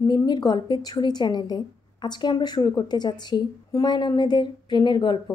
মিম্মির গল্পের ঝুলি চ্যানেলে আজকে আমরা শুরু করতে যাচ্ছি হুমায়ুন আহমেদের প্রেমের গল্প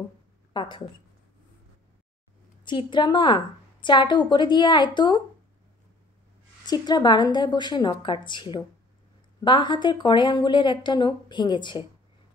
পাথর। চিত্রা মা, চাটা উপরে দিয়ে আয় তো। চিত্রা বারান্দায় বসে নখ কাটছিল। বাঁ হাতের কড়ে আঙ্গুলের একটা নখ ভেঙেছে।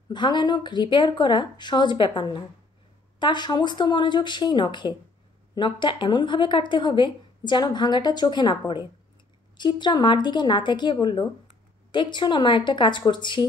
ভাঙা নখ রিপেয়ার করা সহজ ব্যাপার না। তার সমস্ত মনোযোগ সেই নখে। নখটা এমনভাবে কাটতে হবে যেন ভাঙাটা চোখে না পড়ে। চিত্রা মার দিকে না তাকিয়ে বলল, দেখছো না মা, একটা কাজ করছি।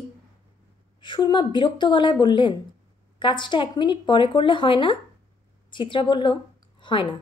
সুরমা বিরক্ত গলায় বললেন, কাজটা 1 মিনিট পরে করলে হয় না? চিত্রা বলল, হয় না।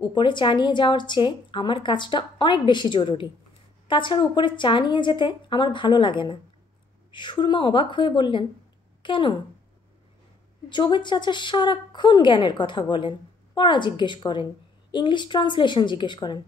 উপরে চা নিয়ে যাওয়ার চেয়ে আমার কাজটা অনেক বেশি জরুরি। তাছাড়া উপরে চা নিয়ে যেতে আমার ভালো লাগে না। সুরমা অবাক হয়ে বললেন, কেন? জোবের চাচা সারাক্ষণ জ্ঞানের কথা বলেন, পড়া জিজ্ঞেস করেন, ইংলিশ ট্রান্সলেশন জিজ্ঞেস করেন।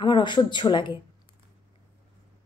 আমার অসহ্য লাগে।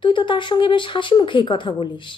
তুই তো তার সঙ্গে বেশ হাসি মুখেই কথা বলিস।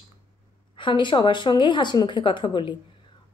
আমি সবার সঙ্গেই হাসি মুখে কথা বলি।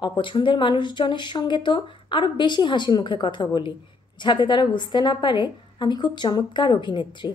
অপছন্দের মানুষজনের সঙ্গে তো আরও বেশি হাসি মুখে কথা বলি, যাতে তারা বুঝতে না পারে আমি খুব চমৎকার অভিনেত্রী।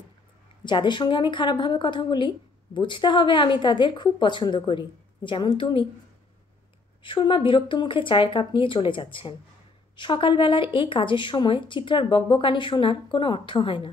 যাদের সঙ্গে আমি খারাপভাবে কথা বলি, বুঝতে হবে আমি তাদের খুব পছন্দ করি, যেমন তুমি। সুরমা বিরক্ত মুখে চায়ের কাপ নিয়ে চলে যাচ্ছেন। সকালবেলার এই কাজের সময় চিত্রার বকবকানি শোনার কোনো অর্থ হয় না।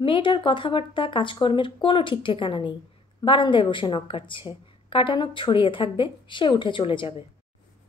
মেয়েটার কথাবার্তা কাজকর্মের কোনো ঠিক ঠিকানা নেই। বারান্দায় বসে নখ কাটছে। কাটা নখ ছড়িয়ে থাকবে, সে উঠে চলে যাবে।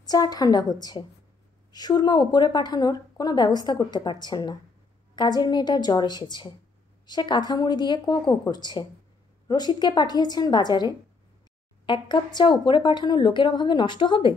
চা ঠান্ডা হচ্ছে। সুরমা উপরে পাঠানোর কোনো ব্যবস্থা করতে পারছেন না। কাজের মেয়েটার জ্বর এসেছে। সে কাঁথামুড়ি দিয়ে কোঁ কোঁ করছে। রশিদকে পাঠিয়েছেন বাজারে। 1 কাপ চা উপরে পাঠানোর লোকের অভাবে নষ্ট হবে?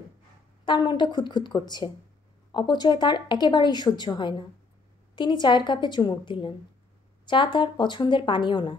তার মনটা খুঁতখুত করছে। অপচয় তার একেবারেই সহ্য হয় না। তিনি চায়ের কাপে চুমুক দিলেন। চা তার পছন্দের পানীয় না।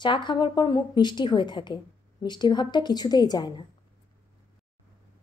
চা খাবার পর মুখ মিষ্টি হয়ে থাকে, মিষ্টি ভাবটা কিছুতেই যায় না।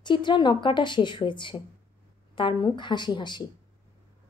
চিত্রার নখ কাটা শেষ হয়েছে। তার মুখ হাসি হাসি।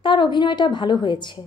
তার অভিনয়টা ভালো হয়েছে।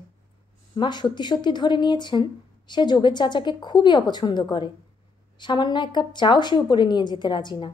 মা সত্যি সত্যি ধরে নিয়েছেন সে জোবের চাচাকে খুবই অপছন্দ করে। সামান্য 1 কাপ চাও সে উপরে নিয়ে যেতে রাজি না।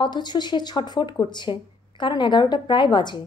অথচ সে ছটফট করছে, কারণ 11টা প্রায় বাজে।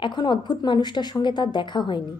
এখন অদ্ভুত মানুষটার সঙ্গে তার দেখা হয়নি।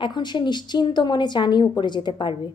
এখন সে নিশ্চিন্ত মনে চা নিয়ে উপরে যেতে পারবে।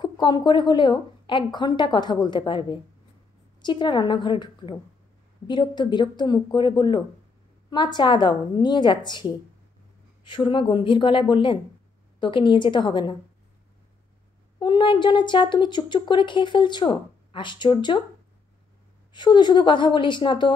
খুব কম করে হলেও 1 ঘন্টা কথা বলতে পারবে। চিত্রা রান্নাঘরে ঢুকল। বিরক্ত বিরক্ত মুখ করে বলল, মা চা দাও, নিয়ে যাচ্ছি। সুরমা গম্ভীর গলায় বললেন, তোকে নিয়ে যেতে হবে না। অন্য একজনের চা তুমি চুপচুপ করে খেয়ে ফেলছ? আশ্চর্য। শুধু শুধু কথা বলিস না তো।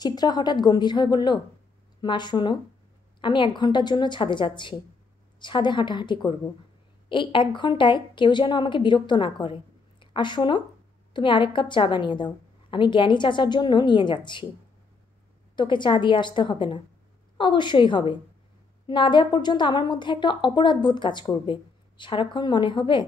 চিত্রা হঠাৎ গম্ভীর হয়ে বলল, মা শোনো, আমি 1 ঘন্টার জন্য ছাদে যাচ্ছি। ছাদে হাঁটাহাঁটি করব। এই 1 ঘন্টায় কেউ যেন আমাকে বিরক্ত না করে। আর শোনো, তুমি আরেক কাপ চা বানিয়ে দাও। আমি জ্ঞানী চাচার জন্য নিয়ে যাচ্ছি। তোকে চা দিয়ে আসতে হবে না। অবশ্যই হবে। না দেওয়া পর্যন্ত আমার মধ্যে একটা অপরাধবোধ কাজ করবে। সারাক্ষণ মনে হবে,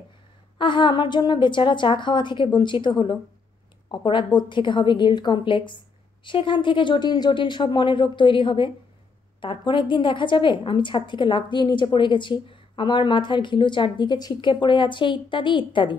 আহা, আমার জন্য বেচারা চা খাওয়া থেকে বঞ্চিত হলো। অপরাধবোধ থেকে হবে গিল্ট কমপ্লেক্স। সেখান থেকে জটিল জটিল সব মনের রোগ তৈরি হবে। তারপর একদিন দেখা যাবে আমি ছাদ থেকে লাফ দিয়ে নিচে পড়ে গেছি, আমার মাথার ঘিলু চারদিকে ছিটকে পড়ে আছে, ইত্যাদি ইত্যাদি।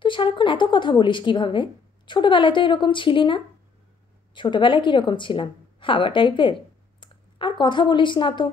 তুই সারাক্ষণ এত কথা বলিস কিভাবে? ছোটোবেলায় তো এরকম ছিলি না। ছোটোবেলায় কীরকম ছিলাম? হাওয়া টাইপের। আর কথা বলিস না তো।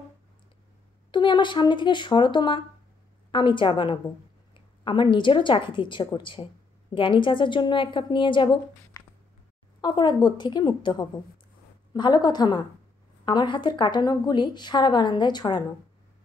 তুমি আমার সামনে থেকে সরো তো মা। আমি চা বানাবো। আমার নিজেরও চা খেতে ইচ্ছে করছে। জ্ঞানী চাচার জন্য 1 কাপ নিয়ে যাব। অপরাধবোধ থেকে মুক্ত হব। ভালো কথা মা। আমার হাতের কাটা নখগুলি সারা বারান্দায় ছড়ানো।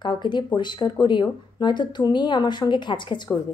কাউকে দিয়ে পরিষ্কার করিও, নয়তো তুমিই আমার সঙ্গে খ্যাচখ্যাচ করবে।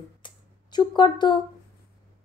চুপ কর তো।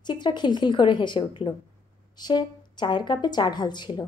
চিত্রা খিলখিল করে হেসে উঠল। সে চায়ের কাপে চা ঢালছিল।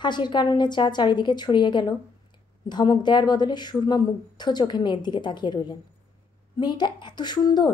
হাসির কারণে চা চারিদিকে ছড়িয়ে গেল। ধমক দেওয়ার বদলে সুরমা মুগ্ধ চোখে মেয়ের দিকে তাকিয়ে রইলেন। মেয়েটা এত সুন্দর।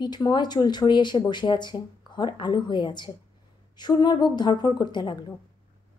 পিঠময় চুল ছড়িয়ে সে বসে আছে, ঘর আলো হয়ে আছে। সুরমার বুক ধড়ফড় করতে লাগলো।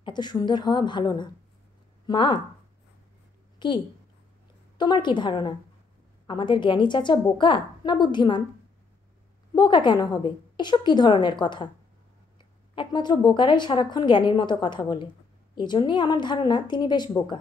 এত সুন্দর হওয়া ভালো না। মা। কি? তোমার কি ধারণা আমাদের জ্ঞানী চাচা বোকা না বুদ্ধিমান? বোকা কেন হবে? এসব কি ধরনের কথা? একমাত্র বোকারাই সারাক্ষণ জ্ঞানীর মতো কথা বলে। এজন্যই আমার ধারণা তিনি বেশ বোকা।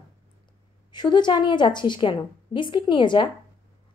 শুধু চা নিয়ে যাচ্ছিস কেন? বিস্কিট নিয়ে যা।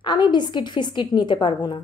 আমি বিস্কিট ফিস্কিট নিতে পারবো না।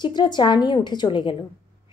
চিত্রা চা নিয়ে উঠে চলে গেল।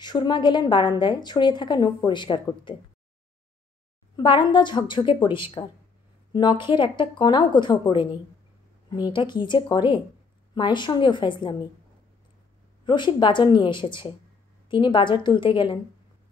সুরমা গেলেন বারান্দায় ছড়িয়ে থাকা নখ পরিষ্কার করতে। বারান্দা ঝকঝকে পরিষ্কার। নখের একটা কণাও কোথাও পড়ে নেই। মেয়েটা কী যে করে! মায়ের সঙ্গেও ফাজলামি। রশিদ বাজার নিয়ে এসেছে। তিনি বাজার তুলতে গেলেন।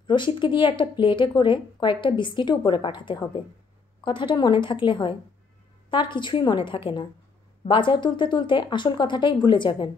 রশিদকে দিয়ে একটা প্লেটে করে কয়েকটা বিস্কিটও উপরে পাঠাতে হবে। কথাটা মনে থাকলে হয়। তার কিছুই মনে থাকে না। বাজার তুলতে তুলতে আসল কথাটাই ভুলে যাবেন।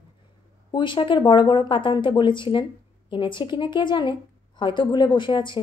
পুঁই শাকের বড় বড় পাতা আনতে বলেছিলেন, এনেছে কিনা কে জানে, হয়তো ভুলে বসে আছে।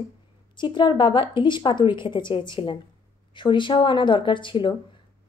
চিত্রার বাবা ইলিশ পাতুরি খেতে চেয়েছিলেন। সরিষাও আনা দরকার ছিল।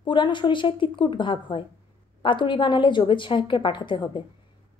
পুরানো সরিষায় তিতকুট ভাব হয়। পাতুরি বানালে জোবেদ সাহেবকে পাঠাতে হবে।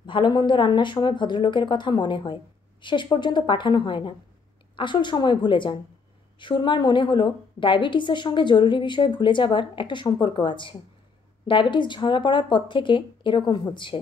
ভালো মন্দ রান্নার সময় ভদ্রলোকের কথা মনে হয়, শেষ পর্যন্ত পাঠানো হয় না। আসল সময় ভুলে যান। সুরমার মনে হলো ডায়াবেটিসের সঙ্গে জরুরি বিষয়ে ভুলে যাবার একটা সম্পর্ক আছে। ডায়াবেটিস ধরা পড়ার পর থেকে এরকম হচ্ছে।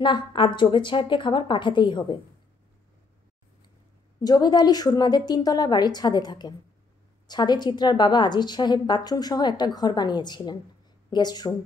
না, আজ জোবেদ সাহেবকে খাবার পাঠাতেই হবে। জোবেদ আলী সুরমাদের 3তলা বাড়ির ছাদে থাকেন। ছাদে চিত্রার বাবা আজিজ সাহেব বাথরুম সহ একটা ঘর বানিয়েছিলেন, গেস্ট রুম।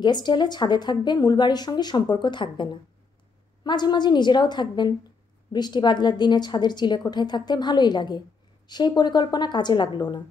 গেস্ট এলে ছাদে থাকবে, মূল বাড়ির সঙ্গে সম্পর্ক থাকবে না। মাঝে মাঝে নিজেরাও থাকবেন। বৃষ্টি বাদলার দিনে ছাদের চিলেকোঠায় থাকতে ভালোই লাগে। সেই পরিকল্পনা কাজে লাগলো না।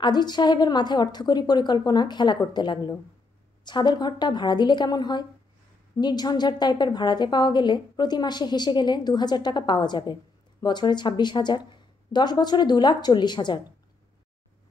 আজিজ সাহেবের মাথায় অর্থকরী পরিকল্পনা খেলা করতে লাগলো। ছাদের ঘরটা ভাড়া দিলে কেমন হয়? নির্ঝঞ্ঝাট টাইপের ভাড়াতে পাওয়া গেলে প্রতি মাসে হেসে গেলে 2000 টাকা পাওয়া যাবে, বছরে 26,000, 10 বছরে 2,40,000।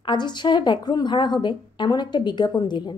আজিজ সাহেব একরুম ভাড়া হবে এমন একটা বিজ্ঞাপন দিলেন।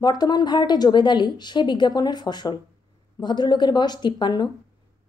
বর্তমান ভাড়াটে জোবেদ আলী সে বিজ্ঞাপনের ফসল। ভদ্রলোকের বয়স 53,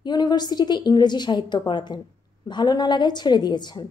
ইউনিভার্সিটিতে ইংরেজি সাহিত্য পড়াতেন। ভালো না লাগায় ছেড়ে দিয়েছেন।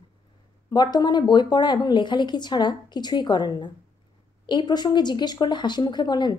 বর্তমানে বই পড়া এবং লেখালেখি ছাড়া কিছুই করেন না। এই প্রসঙ্গে জিজ্ঞেস করলে হাসি মুখে বলেন,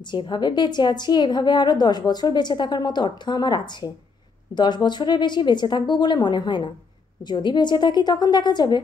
যেভাবে বেঁচে আছি এভাবে আরও 10 বছর বেঁচে থাকার মতো অর্থ আমার আছে। 10 বছরের বেশি বেঁচে থাকবো বলে মনে হয় না। যদি বেঁচে থাকি তখন দেখা যাবে।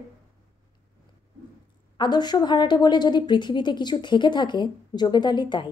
আদর্শ ভাড়াটে বলে যদি পৃথিবীতে কিছু থেকে থাকে, জোবেদ আলী তাই।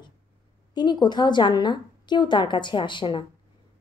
তিনি কোথাও যান না, কেউ তার কাছে আসে না।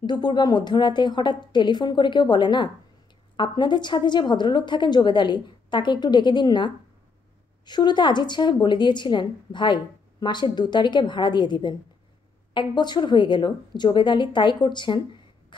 দুপুর বা মধ্যরাতে হঠাৎ টেলিফোন করে কেউ বলে না, আপনাদের ছাদে যে ভদ্রলোক থাকেন জোবেদ আলী, তাকে একটু ডেকে দিন না। শুরুতে আজিজ সাহেব বলে দিয়েছিলেন, ভাই মাসের 2 তারিখে ভাড়া দিয়ে দিবেন। 1 বছর হয়ে গেল জোবেদ আলী তাই করছেন।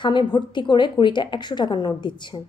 খামে ভর্তি করে 20টা 100 টাকার নোট দিচ্ছেন।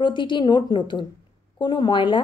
প্রতিটি নোট নতুন, কোনো ময়লা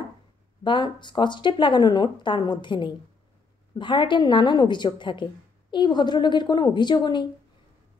বা স্কচটেপ লাগানো নোট তার মধ্যে নেই। ভাড়াটের নানান অভিযোগ থাকে, এই ভদ্রলোকের কোনো অভিযোগও নেই।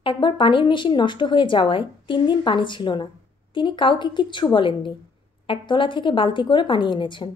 একবার পানির মেশিন নষ্ট হয়ে যাওয়ায় 3 দিন পানি ছিল না। তিনি কাউকে কিচ্ছু বলেননি। একতলা থেকে বালতি করে পানি এনেছেন।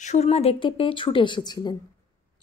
সুরমা দেখতে পেয়ে ছুটে এসেছিলেন।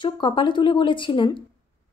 চোখ কপালে তুলে বলেছিলেন,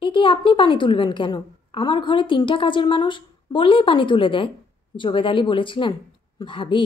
এ কি আপনি পানি তুলবেন কেন? আমার ঘরে 3টা কাজের মানুষ, বললেই পানি তুলে দেয়। জোবেদ আলী বলেছিলেন, ভাবি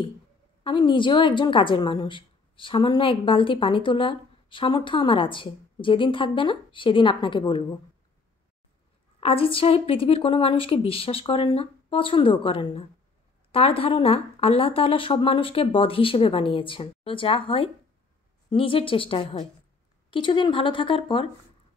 আমি নিজেও একজন কাজের মানুষ। সামান্য 1 বালতি পানি তোলার সামর্থ্য আমার আছে। যেদিন থাকবে না সেদিন আপনাকে বলবো। আজিজ সাহেব পৃথিবীর কোনো মানুষকে বিশ্বাস করেন না, পছন্দও করেন না। তার ধারণা আল্লাহ তাআলা সব মানুষকে বধ হিসেবে বানিয়েছেন। তো যা হয় নিজের চেষ্টায় হয়। কিছুদিন ভালো থাকার পর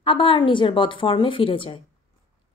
আবার নিজের বদ ফর্মে ফিরে যায়।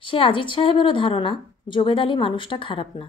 সে আজিজ সাহেবেরও ধারণা জোবেদ আলী মানুষটা খারাপ না।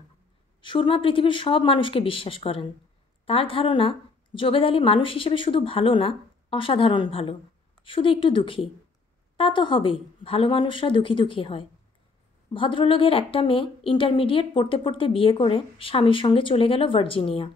সুরমা পৃথিবীর সব মানুষকে বিশ্বাস করেন। তার ধারণা জোবেদ আলী মানুষ হিসেবে শুধু ভালো না, অসাধারণ ভালো, শুধু একটু দুঃখী। তা তো হবেই, ভালো মানুষরা দুঃখী দুঃখী হয়। ভদ্রলোকের একটা মেয়ে ইন্টারমিডিয়েট পড়তে পড়তে বিয়ে করে স্বামীর সঙ্গে চলে গেল ভার্জিনিয়া।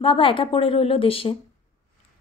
বাবা একা পড়ে রইল দেশে।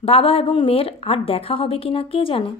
বাবা এবং মেয়ের আর দেখা হবে কি না কে জানে।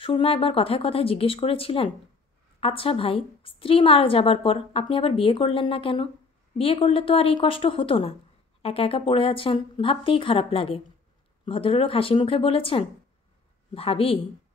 সুরমা একবার কথায় কথায় জিজ্ঞেস করেছিলেন, আচ্ছা ভাই, স্ত্রী মারা যাবার পর আপনি আবার বিয়ে করলেন না কেন? বিয়ে করলে তো আর এই কষ্ট হতো না। একা একা পড়ে আছেন, ভাবতেই খারাপ লাগে। ভদ্রলোক হাসি মুখে বলেছেন, ভাবি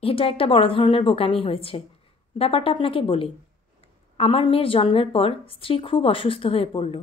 এটা একটা বড় ধরনের বোকামি হয়েছে। ব্যাপারটা আপনাকে বলি। আমার মেয়ের জন্মের পর স্ত্রী খুব অসুস্থ হয়ে পড়ল।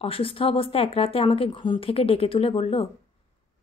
অসুস্থ অবস্থায় এক রাতে আমাকে ঘুম থেকে ডেকে তুলে বলল,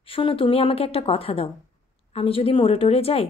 শোনো, তুমি আমাকে একটা কথা দাও। আমি যদি মরে টরে যাই,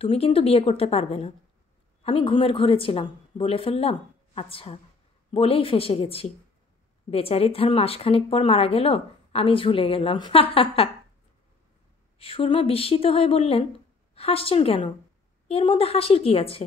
তুমি কিন্তু বিয়ে করতে পারবে না। আমি ঘুমের ঘোরে ছিলাম, বলে ফেললাম, আচ্ছা, বলেই ফেঁসে গেছি। বেচারি তার মাসখানেক পর মারা গেল, আমি ঝুলে গেলাম। সুরমা বিস্মিত হয়ে বললেন, হাসছেন কেন? এর মধ্যে হাসির কি আছে?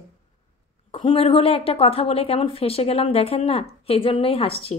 ঘুমের ঘোলে একটা কথা বলে কেমন ফেঁসে গেলাম দেখেন না, এই জন্যই হাসছি।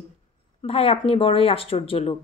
ভাই আপনি বড়ই আশ্চর্য লোক।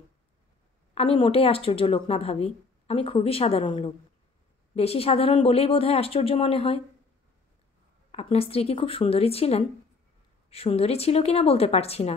আমি মোটেই আশ্চর্য লোক না ভাবি, আমি খুবই সাধারণ লোক। বেশি সাধারণ বলেই বোধহয় আশ্চর্য মনে হয়। আপনার স্ত্রী কি খুব সুন্দরী ছিলেন? সুন্দরী ছিল কি না বলতে পারছি না,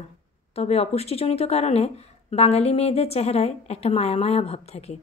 তবে অপুষ্টিজনিত কারণে বাঙালি মেয়েদের চেহারায় একটা মায়া মায়া ভাব থাকে।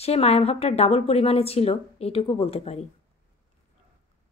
সে মায়াভাবটার ডাবল পরিমাণে ছিল, এইটুকু বলতে পারি।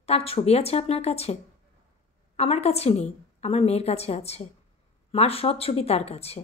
তার ছবি আছে আপনার কাছে? আমার কাছে নেই, আমার মেয়ের কাছে আছে। মার সব ছবি তার কাছে।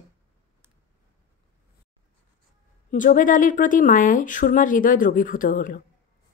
জোবেদ আলীর প্রতি মায়ায় সুরমার হৃদয় দ্রবীভূত হলো।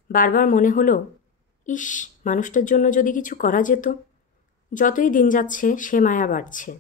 বারবার মনে হলো, ইস, মানুষটার জন্য যদি কিছু করা যেত। যতই দিন যাচ্ছে সে মায়া বাড়ছে।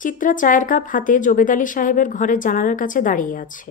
চিত্রা চায়ের কাপ হাতে জোবেদ আলী সাহেবের ঘরের জানালার কাছে দাঁড়িয়ে আছে।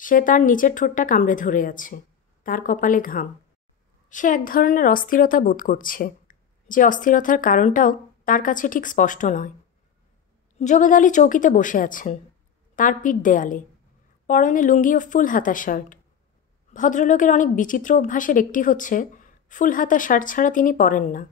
সে তার নিচের ঠোঁটটা কামড়ে ধরে আছে। তার কপালে ঘাম। সে এক ধরনের অস্থিরতা বোধ করছে, যে অস্থিরতার কারণটাও তার কাছে ঠিক স্পষ্ট নয়। জোবেদ আলী চৌকিতে বসে আছেন। তার পিঠ দেয়ালে, পরনে লুঙ্গি ও ফুল হাতা শার্ট। ভদ্রলোকের অনেক বিচিত্র অভ্যাসের একটি হচ্ছে ফুল হাতা শার্ট ছাড়া তিনি পরেন না।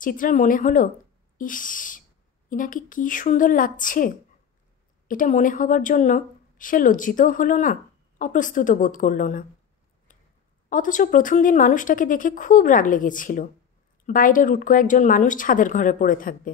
চিত্রার মনে হলো, ইস, ইনাকে কি সুন্দর লাগছে। এটা মনে হবার জন্য সে লজ্জিতও হলো না, অপ্রস্তুত বোধ করল না। অথচ প্রথম দিন মানুষটাকে দেখে খুব রাগ লেগেছিল। বাইরে রুটকো একজন মানুষ ছাদের ঘরে পড়ে থাকবে,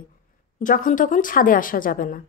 যখন তখন ছাদে আসা যাবে না,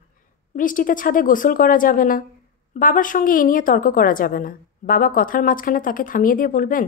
বৃষ্টিতে ছাদে গোসল করা যাবে না, বাবার সঙ্গে এই নিয়ে তর্ক করা যাবে না। বাবা কথার মাঝখানে তাকে থামিয়ে দিয়ে বলবেন,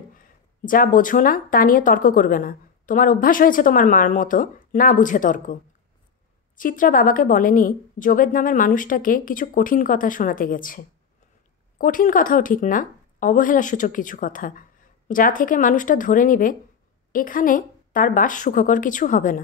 যা বোঝো না তা নিয়ে তর্ক করবে না, তোমার অভ্যাস হয়েছে তোমার মার মতো না বুঝে তর্ক। চিত্রা বাবাকে বলেনি জোবেদ নামের মানুষটাকে কিছু কঠিন কথা শোনাতে গেছে। কঠিন কথাও ঠিক না, অবহেলাসূচক কিছু কথা, যা থেকে মানুষটা ধরে নেবে এখানে তার বাস সুখকর কিছু হবে না।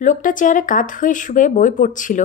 লোকটা চেয়ারে কাত হয়ে শুয়ে বই পড়ছিল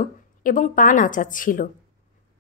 এবং পা নাচাচ্ছিল।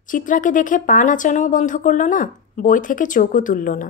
চিত্রাকে দেখে পা নাচানোও বন্ধ করল না, বই থেকে চোখও তুলল না।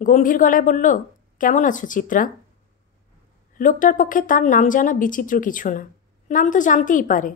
গম্ভীর গলায় বলল, কেমন আছো চিত্রা? লোকটার পক্ষে তার নাম জানা বিচিত্র কিছু না। নাম তো জানতেই পারে,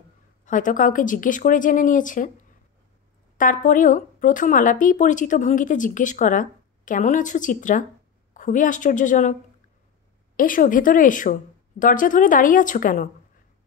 হয়তো কাউকে জিজ্ঞেস করে জেনে নিয়েছে। তারপরেও প্রথম আলাপেই পরিচিত ভঙ্গিতে জিজ্ঞেস করা, কেমন আছো চিত্রা, খুবই আশ্চর্যজনক। এসো, ভেতরে এসো। দরজা ধরে দাঁড়িয়ে আছো কেন?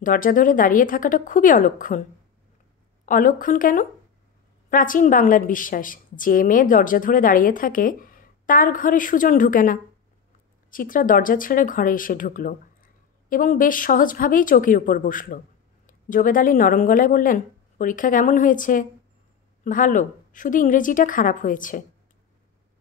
দরজা ধরে দাঁড়িয়ে থাকাটা খুবই অলক্ষণ। অলক্ষণ কেন? প্রাচীন বাংলার বিশ্বাস, যে মেয়ে দরজা ধরে দাঁড়িয়ে থাকে তার ঘরে সুজন ঢুকে না। চিত্রা দরজা ছেড়ে ঘরে এসে ঢুকল এবং বেশ সহজভাবেই চৌকির উপর বসল। জোবেদ আলী নরম গলায় বললেন, পরীক্ষা কেমন হয়েছে? ভালো, শুধু ইংরেজিটা খারাপ হয়েছে।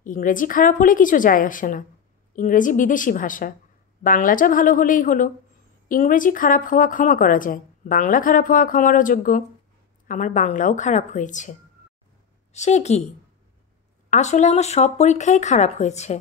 ইংরেজি খারাপ হলে কিছু যায় আসে না, ইংরেজি বিদেশি ভাষা, বাংলাটা ভালো হলেই হলো। ইংরেজি খারাপ হওয়া ক্ষমা করা যায়, বাংলা খারাপ হওয়া ক্ষমার অযোগ্য। আমার বাংলাও খারাপ হয়েছে। সে কি? আসলে আমার সব পরীক্ষাই খারাপ হয়েছে,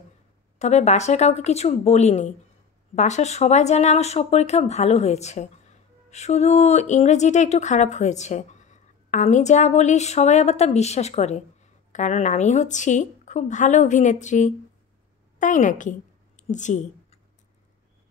তবে বাসায় কাউকে কিছু বলিনি। বাসার সবাই জানে আমার সব পরীক্ষা ভালো হয়েছে, শুধু ইংরেজিটা একটু খারাপ হয়েছে। আমি যা বলি সবাই আবার তা বিশ্বাস করে, কারণ আমি হচ্ছি খুব ভালো অভিনেত্রী। তাই নাকি? জি।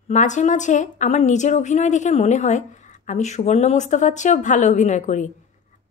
মাঝে মাঝে আমার নিজের অভিনয় দেখে মনে হয় আমি সুবর্ণ মোস্তফার চেয়েও ভালো অভিনয় করি।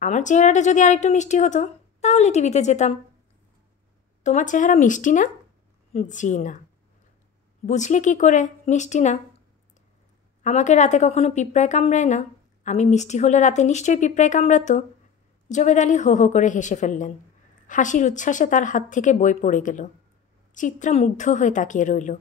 আমার চেহারাটা যদি আরেকটু মিষ্টি হতো তাহলে টিভিতে যেতাম। তোমার চেহারা মিষ্টি না? জি না। বুঝলে কি করে মিষ্টি না? আমাকে রাতে কখনো পিঁপড়ায় কামড়ায় না, আমি মিষ্টি হলে রাতে নিশ্চয়ই পিঁপড়ায় কামড়াতো। জোবেদ আলী হো হো করে হেসে ফেললেন। হাসির উচ্ছ্বাসে তার হাত থেকে বই পড়ে গেল। চিত্রা মুগ্ধ হয়ে তাকিয়ে রইল।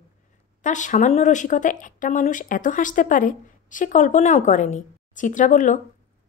তার সামান্য রসিকতায় একটা মানুষ এত হাসতে পারে সে কল্পনাও করেনি। চিত্রা বলল,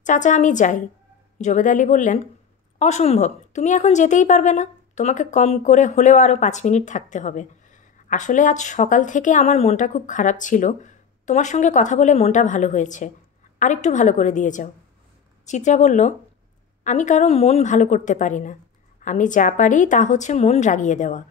চাচা আমি যাই। জোবেদ আলী বললেন, অসম্ভব, তুমি এখন যেতেই পারবে না, তোমাকে কম করে হলেও আরও 5 মিনিট থাকতে হবে। আসলে আজ সকাল থেকে আমার মনটা খুব খারাপ ছিল, তোমার সঙ্গে কথা বলে মনটা ভালো হয়েছে, আর একটু ভালো করে দিয়ে যাও। চিত্রা বলল, আমি কারো মন ভালো করতে পারি না, আমি যা পারি তা হচ্ছে মন রাগিয়ে দেওয়া।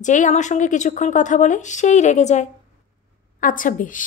যেই আমার সঙ্গে কিছুক্ষণ কথা বলে সেই রেগে যায়। আচ্ছা বেশ,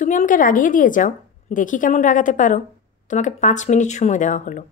তুমি আমাকে রাগিয়ে দিয়ে যাও, দেখি কেমন রাগাতে পারো। তোমাকে 5 মিনিট সময় দেওয়া হলো।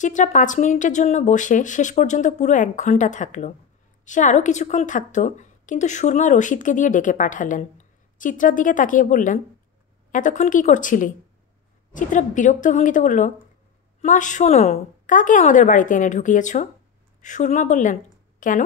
চিত্রা 5 মিনিটের জন্য বসে শেষ পর্যন্ত পুরো 1 ঘন্টা থাকলো। সে আরও কিছুক্ষণ থাকতো, কিন্তু সুরমা রশিদকে দিয়ে ডেকে পাঠালেন। চিত্রার দিকে তাকিয়ে বললেন, এতক্ষণ কি করছিলি? চিত্রা বিরক্ত ভঙ্গিতে বলল, মা শোনো, কাকে আমাদের বাড়িতে এনে ঢুকিয়েছ? সুরমা বললেন, কেন?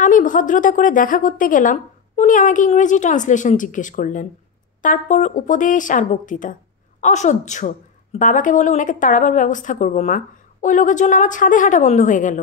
আমি ভদ্রতা করে দেখা করতে গেলাম, উনি আমাকে ইংরেজি ট্রান্সলেশন জিজ্ঞেস করলেন, তারপর উপদেশ আর বক্তৃতা। অসহ্য। বাবাকে বলে ওনাকে তাড়াবার ব্যবস্থা করব মা, ওই লোকের জন্য আমার ছাদে হাঁটা বন্ধ হয়ে গেল।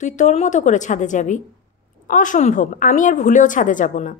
তুই তোর মতো করে ছাদে যাবি? অসম্ভব, আমি আর ভুলেও ছাদে যাব না।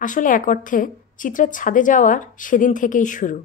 আসলে এক অর্থে চিত্রার ছাদে যাওয়ার সেদিন থেকেই শুরু।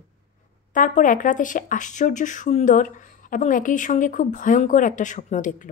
তারপর এক রাতে সে আশ্চর্য সুন্দর এবং একই সঙ্গে খুব ভয়ঙ্কর একটা স্বপ্ন দেখল।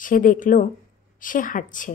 সে দেখল সে হাঁটছে,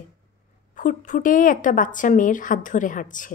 ফুটফুটে একটা বাচ্চা মেয়ের হাত ধরে হাঁটছে।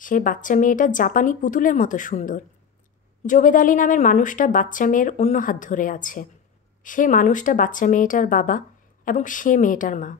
সে বাচ্চা মেয়েটা জাপানি পুতুলের মতো সুন্দর। জোবেদ আলী নামের মানুষটা বাচ্চা মেয়ের অন্য হাত ধরে আছে। সেই মানুষটা বাচ্চা মেয়েটার বাবা এবং সে মেয়েটার মা।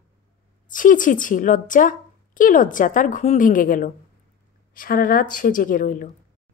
ছি ছি ছি, লজ্জা! কী লজ্জা! তার ঘুম ভেঙে গেল। সারা রাত সে জেগে রইল।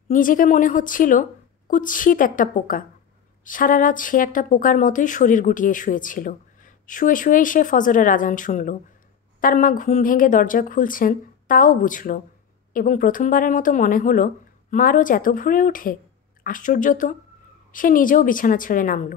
নিজেকে মনে হচ্ছিল কুৎসিত একটা পোকা। সারা রাত সে একটা পোকার মতোই শরীর গুটিয়ে শুয়েছিল। শুয়ে শুয়েই সে ফজরের আজান শুনল। তার মা ঘুম ভেঙে দরজা খুলছেন তাও বুঝল, এবং প্রথমবারের মতো মনে হলো মা রোজ এত ভোরে ওঠে। আশ্চর্য তো! সে নিজেও বিছানা ছেড়ে নামল।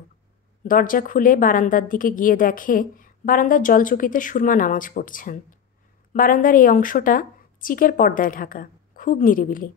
দরজা খুলে বারান্দার দিকে গিয়ে দেখে বারান্দার জলচকিতে সুরমা নামাজ পড়ছেন। বারান্দার এই অংশটা চিকের পর্দায় ঢাকা, খুব নিরিবিলি।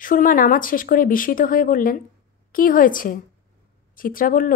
সুরমা নামাজ শেষ করে বিস্মিত হয়ে বললেন, কি হয়েছে? চিত্রা বলল,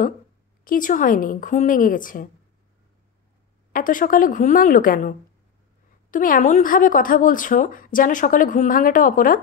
কিছু হয়নি, ঘুম ভেঙে গেছে। এত সকালে ঘুম ভাঙল কেন? তুমি এমনভাবে কথা বলছো যেন সকালে ঘুম ভাঙাটা অপরাধ।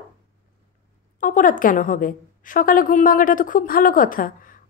অপরাধ কেন হবে? সকালে ঘুম ভাঙাটা তো খুব ভালো কথা।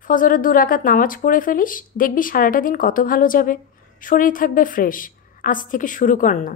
ফজরের 2 রাকাত নামাজ পড়ে ফেলিস, দেখবি সারাটা দিন কত ভালো যাবে, শরীর থাকবে ফ্রেশ। আজ থেকে শুরু কর না।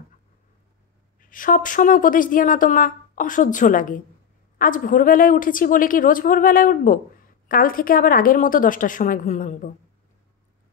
সব সময় উপদেশ দিও না তো মা, অসহ্য লাগে। আজ ভোরবেলায় উঠেছি বলে কি রোজ ভোরবেলায় উঠব? কাল থেকে আবার আগের মতো 10টার সময় ঘুম ভাঙব।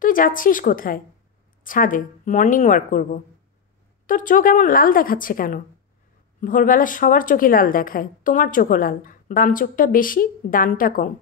তুই যাচ্ছিস কোথায়? ছাদে, মর্নিং ওয়াক করব। তোর চোখ এমন লাল দেখাচ্ছে কেন? ভোরবেলা সবার চোখই লাল দেখায়, তোমার চোখও লাল। বাম চোখটা বেশি, ডানটা কম।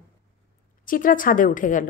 চিত্রা ছাদে উঠে গেল।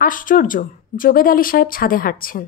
আশ্চর্য! জোবেদ আলী সাহেব ছাদে হাঁটছেন।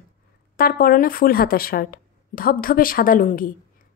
তার পরনে ফুল হাতা শার্ট, ধবধবে সাদা লুঙ্গি।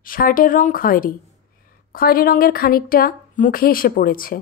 শার্টের রং খয়েরি। খয়েরি রঙের খানিকটা মুখে এসে পড়েছে।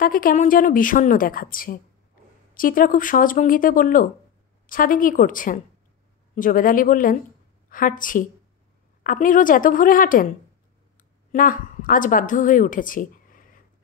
তাকে কেমন যেন বিষণ্ণ দেখাচ্ছে। চিত্রা খুব সহজ ভঙ্গিতে বলল, ছাদে কি করছেন? জোবেদ আলী বললেন, হাঁটছি। আপনি রোজ এত ভোরে হাঁটেন? না, আজ বাধ্য হয়ে উঠেছি।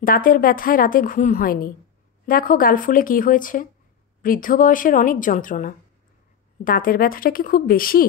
দাঁতের ব্যথায় রাতে ঘুম হয়নি। দেখো গাল ফুলে কী হয়েছে। বৃদ্ধ বয়সের অনেক যন্ত্রণা। দাঁতের ব্যথাটা কি খুব বেশি?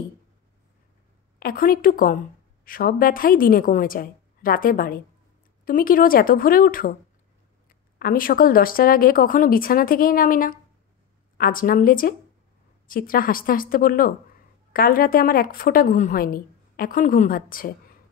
এখন একটু কম। সব ব্যথাই দিনে কমে যায়, রাতে বাড়ে। তুমি কি রোজ এত ভোরে উঠো? আমি সকাল 10টার আগে কখনো বিছানা থেকেই নামি না। আজ নামলে যে? চিত্রা হাসতে হাসতে বলল, কাল রাতে আমার 1 ফোঁটা ঘুম হয়নি, এখন ঘুম ভাচ্ছে।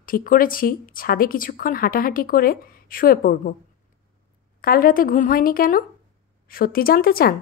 ঠিক করেছি ছাদে কিছুক্ষণ হাঁটাহাঁটি করে শুয়ে পড়ব। কাল রাতে ঘুম হয়নি কেন? সত্যি জানতে চান?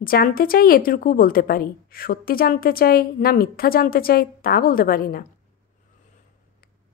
জানতে চাই এটুকু বলতে পারি, সত্যি জানতে চাই না মিথ্যা জানতে চাই তা বলতে পারি না।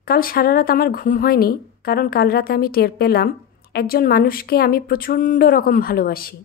কাল সারা রাত আমার ঘুম হয়নি কারণ কাল রাতে আমি টের পেলাম একজন মানুষকে আমি প্রচণ্ড রকম ভালোবাসি।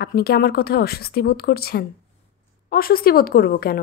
আপনি কি আমার কথায় অস্বস্তি বোধ করছেন? অস্বস্তি বোধ করব কেন?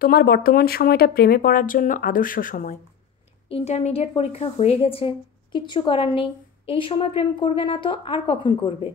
তোমার বর্তমান সময়টা প্রেমে পড়ার জন্য আদর্শ সময়। ইন্টারমিডিয়েট পরীক্ষা হয়ে গেছে, কিচ্ছু করার নেই। এই সময় প্রেম করবে না তো আর কখন করবে?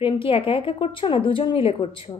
প্রেম কি একা একা করছো না দুজন মিলে করছো?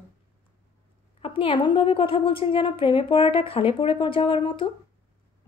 আপনি এমনভাবে কথা বলছেন যেন প্রেমে পড়াটা খালে পড়ে যাওয়ার মতো।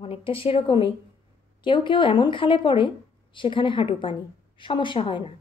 অনেকটা সেরকমই। কেউ কেউ এমন খালে পড়ে সেখানে হাঁটু পানি, সমস্যা হয় না,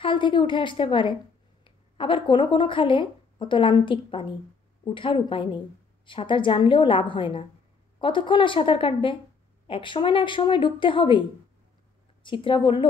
খাল থেকে উঠে আসতে পারে। আবার কোনো কোনো খালে অতলান্তিক পানি, উঠার উপায় নেই, সাঁতার জানলেও লাভ হয় না। কতক্ষণ আর সাঁতার কাটবে? এক সময় না এক সময় ডুবতে হবেই। চিত্রা বলল,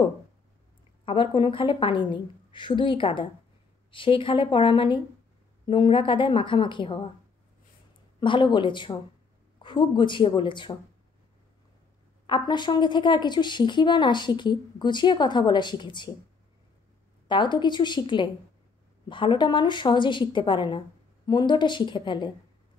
আবার কোনো খালে পানি নেই, শুধুই কাদা। সেই খালে পড়া মানে নোংরা কাদায় মাখামাখি হওয়া। ভালো বলেছ, খুব গুছিয়ে বলেছ। আপনার সঙ্গে থেকে আর কিছু শিখি বা না শিখি, গুছিয়ে কথা বলা শিখেছি। তাও তো কিছু শিখলে। ভালোটা মানুষ সহজে শিখতে পারে না, মন্দটা শিখে ফেলে।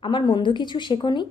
আমার মন্দ কিছু শেখোনি?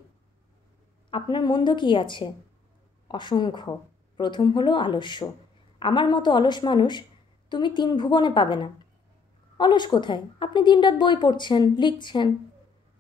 আপনার মন্দ কি আছে? অসংখ্য। প্রথম হলো আলস্য। আমার মতো অলস মানুষ তুমি 3 ভুবনে পাবে না। অলস কোথায়? আপনি দিনরাত বই পড়ছেন, লিখছেন।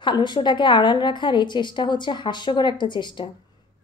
আলস্যটাকে আড়াল রাখার এই চেষ্টা হচ্ছে হাস্যকর একটা চেষ্টা।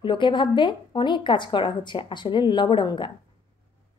লোকে ভাববে অনেক কাজ করা হচ্ছে, আসলে লবডঙ্গা।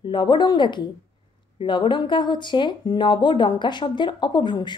লবডঙ্গা কি? লবডঙ্কা হচ্ছে নবডঙ্কা শব্দের অপভ্রংশ।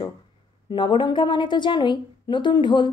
নবডঙ্কা মানে তো জানোই, নতুন ঢোল।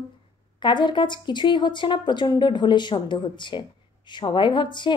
কাজের কাজ কিছুই হচ্ছে না, প্রচণ্ড ঢোলের শব্দ হচ্ছে। সবাই ভাবছে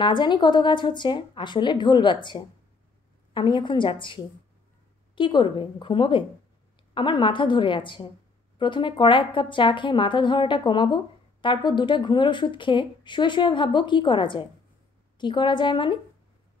না জানি কত কাজ হচ্ছে, আসলে ঢোল বাজছে। আমি এখন যাচ্ছি। কি করবে? ঘুমোবে? আমার মাথা ধরে আছে। প্রথমে কড়া 1 কাপ চা খেয়ে মাথা ধরাটা কমাবো, তারপর 2টা ঘুমের ওষুধ খেয়ে শুয়ে শুয়ে ভাববো কী করা যায়। কি করা যায় মানে?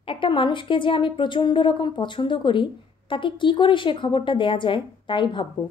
একটা মানুষকে যে আমি প্রচণ্ড রকম পছন্দ করি, তাকে কি করে সে খবরটা দেয়া যায় তাই ভাববো।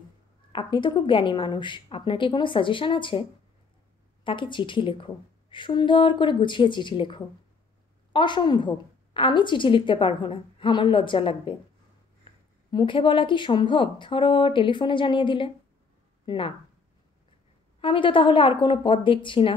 আপনি তো খুব জ্ঞানী মানুষ, আপনার কি কোনো সাজেশন আছে? তাকে চিঠি লেখো, সুন্দর করে গুছিয়ে চিঠি লেখো। অসম্ভব। আমি চিঠি লিখতে পারবো না, আমার লজ্জা লাগবে। মুখে বলা কি সম্ভব? ধরো টেলিফোনে জানিয়ে দিলে। না। আমি তো তাহলে আর কোনো পথ দেখছি না।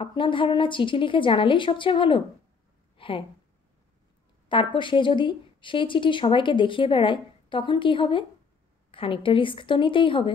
আপনার ধারণা চিঠি লিখে জানালেই সবচেয়ে ভালো? হ্যাঁ। তারপর সে যদি সেই চিঠি সবাইকে দেখিয়ে বেড়ায় তখন কি হবে? খানিকটা রিস্ক তো নিতেই হবে।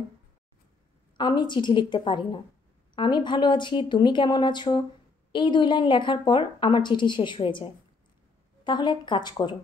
আমি চিঠি লিখতে পারি না। আমি ভালো আছি, তুমি কেমন আছো, এই 2 লাইন লেখার পর আমার চিঠি শেষ হয়ে যায়। তাহলে এক কাজ করো,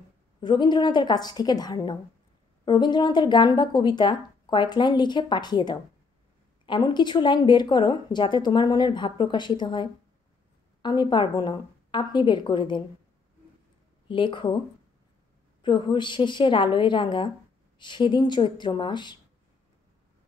রবীন্দ্রনাথের কাছ থেকে ধার নাও। রবীন্দ্রনাথের গান বা কবিতা কয়েক লাইন লিখে পাঠিয়ে দাও। এমন কিছু লাইন বের করো যাতে তোমার মনের ভাব প্রকাশিত হয়। আমি পারবো না, আপনি বের করে দিন। লেখো, প্রহর শেষের আলোয় রাঙা সেদিন চৈত্র মাস,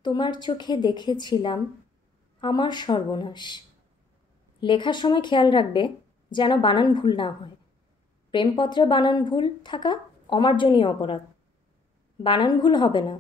তোমার চোখে দেখেছিলাম আমার সর্বনাশ। লেখার সময় খেয়াল রাখবে যেন বানান ভুল না হয়। প্রেমপত্রে বানান ভুল থাকা অমার্জনীয় অপরাধ। বানান ভুল হবে না।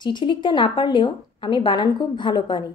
চিঠি লিখতে না পারলেও আমি বানান খুব ভালো পারি।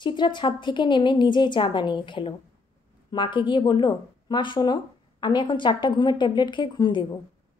চিত্রা ছাদ থেকে নেমে নিজেই চা বানিয়ে খেলো। মাকে গিয়ে বলল, মা শোনো, আমি এখন 4টা ঘুমের ট্যাবলেট খেয়ে ঘুম দেব।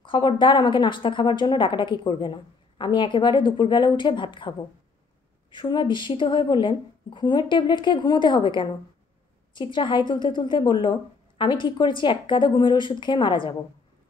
খবরদার আমাকে নাস্তা খাবার জন্য ডাকাডাকি করবে না। আমি একেবারে দুপুরবেলা উঠে ভাত খাবো। সুরমা বিস্মিত হয়ে বললেন, ঘুমের ট্যাবলেট খেয়ে ঘুমোতে হবে কেন? চিত্রা হাই তুলতে তুলতে বলল, আমি ঠিক করেছি এক গাদা ঘুমের ওষুধ খেয়ে মারা যাব।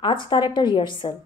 আজ তার একটা রিহার্সাল।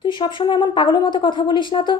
তুই সবসময় এমন পাগলের মতো কথা বলিস না তো।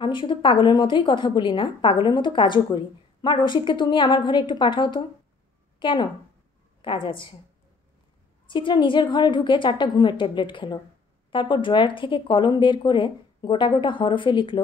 আমি শুধু পাগলের মতোই কথা বলি না, পাগলের মতো কাজও করি। মা, রশিদকে তুমি আমার ঘরে একটু পাঠাও তো। কেন? কাজ আছে। চিত্রা নিজের ঘরে ঢুকে 4টা ঘুমের ট্যাবলেট খেলো। তারপর ড্রয়ার থেকে কলম বের করে গোটা গোটা হরফে লিখল,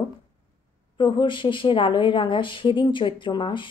প্রহর শেষের আলোয় রাঙা সেদিন চৈত্র মাস,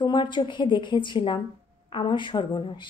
তোমার চোখে দেখেছিলাম আমার সর্বনাশ।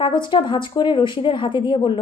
কাগজটা ভাঁজ করে রশিদের হাতে দিয়ে বলল,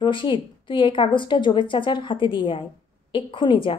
রশিদ, তুই এই কাগজটা জোবেদ চাচার হাতে দিয়ে আয়। এক্ষুনি যা।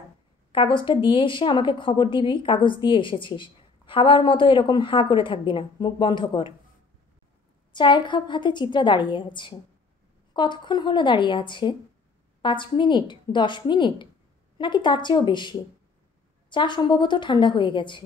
কাগজটা দিয়ে এসে আমাকে খবর দিবি কাগজ দিয়ে এসেছিস। হাওয়ার মতো এরকম হাঁ করে থাকবি না, মুখ বন্ধ কর। চায়ের কাপ হাতে চিত্রা দাঁড়িয়ে আছে। কতক্ষণ হলো দাঁড়িয়ে আছে? 5 মিনিট, 10 মিনিট, নাকি তার চেয়েও বেশি? চা সম্ভবত ঠান্ডা হয়ে গেছে।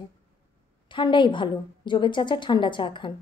ঠান্ডাই ভালো, জোবেদ চাচা ঠান্ডা চা খান।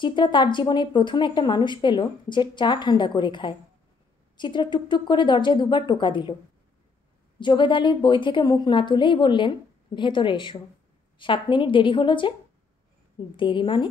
চিত্রা তার জীবনে প্রথম একটা মানুষ পেল যে চা ঠান্ডা করে খায়। চিত্রা টুকটুক করে দরজায় 2বার টোকা দিল। জোবেদ আলীর বই থেকে মুখ না তুলেই বললেন, ভেতরে এসো। 7 মিনিট দেরি হলো যে? দেরি মানে?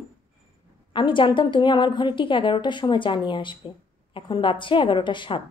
আমি জানতাম তুমি আমার ঘরে ঠিক 11টার সময় চা নিয়ে আসবে। এখন বাজছে 11টা 7,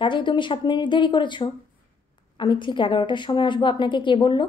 কাজেই তুমি 7 মিনিট দেরি করেছ। আমি ঠিক 11টার সময় আসবো আপনাকে কে বলল?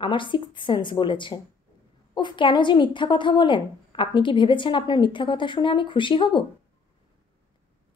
আমার 6th সেন্স বলেছে। উফ, কেন যে মিথ্যা কথা বলেন? আপনি কি ভেবেছেন আপনার মিথ্যা কথা শুনে আমি খুশি হব?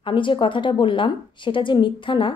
আমি যে কথাটা বললাম সেটা যে মিথ্যা না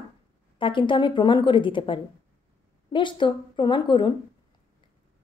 তা কিন্তু আমি প্রমাণ করে দিতে পারি। বেশ তো, প্রমাণ করুন।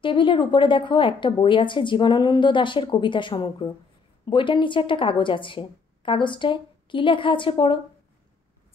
টেবিলের উপরে দেখো একটা বই আছে, জীবনানন্দ দাশের কবিতা সমগ্র। বইটার নিচে একটা কাগজ আছে। কাগজটায় কী লেখা আছে পড়ো।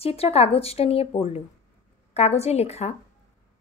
চিত্রা কাগজটা নিয়ে পড়ল। কাগজে লেখা,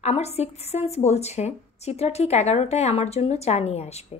আমার 6th সেন্স বলছে চিত্রা ঠিক 11টায় আমার জন্য চা নিয়ে আসবে।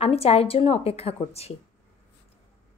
আমি চায়ের জন্য অপেক্ষা করছি।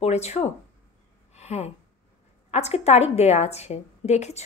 পড়েছ? হ্যাঁ। আজকে তারিখ দেয়া আছে, দেখেছ?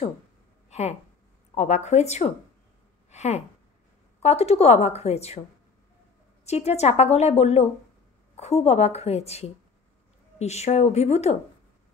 হ্যাঁ। অবাক হয়েছ? হ্যাঁ। কতটুকু অবাক হয়েছ? চিত্রা চাপা গলায় বলল, খুব অবাক হয়েছি। বিস্ময়ে অভিভূত?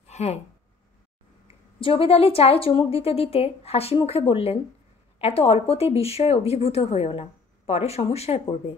হ্যাঁ। জবেদ আলী চায়ে চুমুক দিতে দিতে হাসি মুখে বললেন, এত অল্পতে বিস্ময়ে অভিভূত হয়েও না, পরে সমস্যায় পড়বে।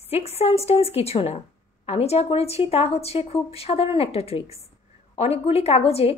6 সেন্স কিছু না। আমি যা করেছি তা হচ্ছে খুব সাধারণ একটা ট্রিক্স। অনেকগুলি কাগজে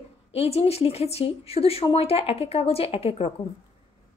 এই জিনিস লিখেছি, শুধু সময়টা এক এক কাগজে এক এক রকম।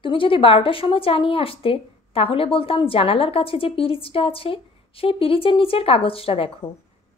তুমি যদি 12টার সময় চা নিয়ে আসতে তাহলে বলতাম জানালার কাছে যে পিরিচটা আছে সেই পিরিচের নিচের কাগজটা দেখো।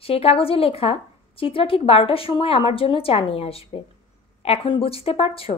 সেই কাগজে লেখা চিত্রা ঠিক 12টার সময় আমার জন্য চা নিয়ে আসবে। এখন বুঝতে পারছো?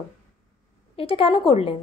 এটা কেন করলেন?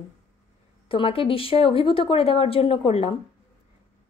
তোমাকে বিস্ময়ে অভিভূত করে দেওয়ার জন্য করলাম।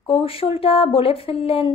কৌশলটা বলে ফেললেন,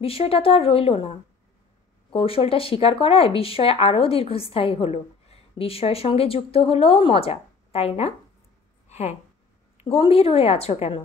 বিষয়টা তো আর রইল না। কৌশলটা স্বীকার করায় বিস্ময় আরও দীর্ঘস্থায়ী হলো। বিস্ময়ের সঙ্গে যুক্ত হলো মজা, তাই না? হ্যাঁ। গম্ভীর হয়ে আছো কেন?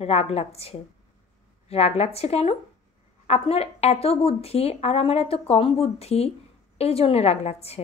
রাগ লাগছে। রাগ লাগছে কেন? আপনার এত বুদ্ধি আর আমার এত কম বুদ্ধি, এই জন্যে রাগ লাগছে।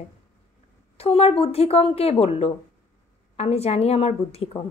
তোমার বুদ্ধি কম কে বলল? আমি জানি আমার বুদ্ধি কম।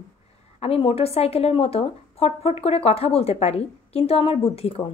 আমি মোটরসাইকেলের মতো ফটফট করে কথা বলতে পারি, কিন্তু আমার বুদ্ধি কম।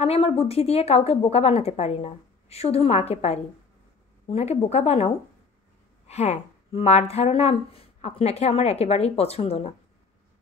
আমি আমার বুদ্ধি দিয়ে কাউকে বোকা বানাতে পারি না। শুধু মাকে পারি। ওনাকে বোকা বানাও? হ্যাঁ, মার ধারণা আপনাকে আমার একেবারেই পছন্দ না।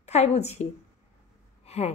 তাই বুঝি? হ্যাঁ,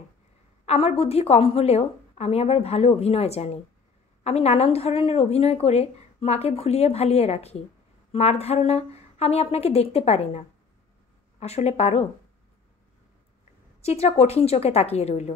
আমার বুদ্ধি কম হলেও আমি আবার ভালো অভিনয় জানি। আমি নানান ধরনের অভিনয় করে মাকে ভুলিয়ে ভালিয়ে রাখি। মার ধারণা আমি আপনাকে দেখতে পারি না। আসলে পারো? চিত্রা কঠিন চোখে তাকিয়ে রইল।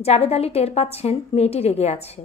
জাবেদ আলী টের পাচ্ছেন মেয়েটি রেগে আছে।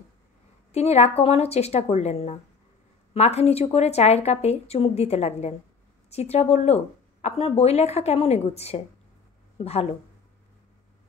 তিনি রাগ কমানোর চেষ্টা করলেন না। মাথা নিচু করে চায়ের কাপে চুমুক দিতে লাগলেন। চিত্রা বলল, আপনার বই লেখা কেমন এগুচ্ছে? ভালো।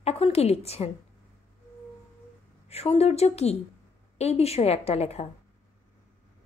এখন কি লিখছেন? সৌন্দর্য কি, এই বিষয়ে একটা লেখা।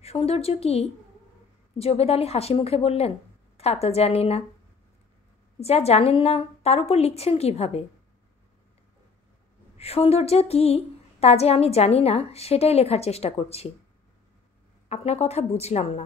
সৌন্দর্য কি? জবেদ আলী হাসি মুখে বললেন, তা তো জানি না। যা জানেন না তার উপর লিখছেন কিভাবে? সৌন্দর্য কি তা যে আমি জানি না সেটাই লেখার চেষ্টা করছি। আপনার কথা বুঝলাম না।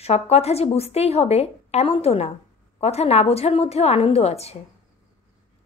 সব কথা যে বুঝতেই হবে এমন তো না, কথা না বোঝার মধ্যেও আনন্দ আছে।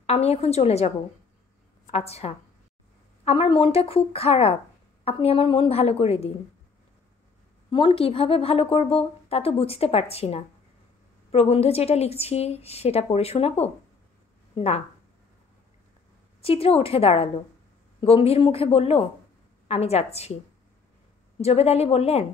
আমি এখন চলে যাব। আচ্ছা। আমার মনটা খুব খারাপ, আপনি আমার মন ভালো করে দিন। মন কিভাবে ভালো করব তা তো বুঝতে পারছি না। প্রবন্ধ যেটা লিখছি সেটা পড়ে শোনাবো? না। চিত্রা উঠে দাঁড়ালো, গম্ভীর মুখে বলল, আমি যাচ্ছি। জবেদ আলী বললেন,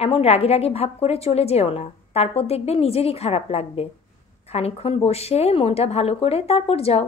এমন রাগি রাগি ভাব করে চলে যেও না, তারপর দেখবে নিজেরই খারাপ লাগবে। খানিকক্ষণ বসে মনটা ভালো করে তারপর যাও।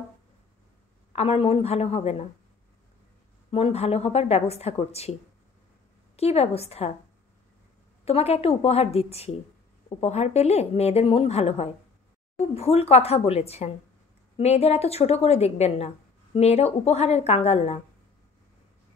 আমার মন ভালো হবে না। মন ভালো হবার ব্যবস্থা করছি। কি ব্যবস্থা? তোমাকে একটা উপহার দিচ্ছি। উপহার পেলে মেয়েদের মন ভালো হয়। খুব ভুল কথা বলেছেন। মেয়েদের এত ছোট করে দেখবেন না। মেয়েরা উপহারের কাঙ্গাল না।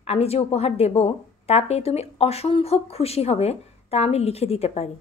আমি যে উপহার দেব তা পেয়ে তুমি অসম্ভব খুশি হবে, তা আমি লিখে দিতে পারি।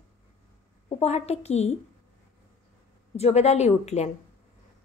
উপহারটা কি? জবেদ আলী উঠলেন।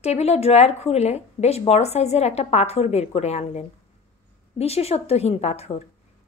টেবিলে ড্রয়ার খুলে বেশ বড় সাইজের একটা পাথর বের করে আনলেন। বিশেষত্বহীন পাথর।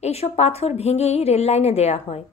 এইসব পাথর ভেঙেই রেল লাইনে দেয়া হয়,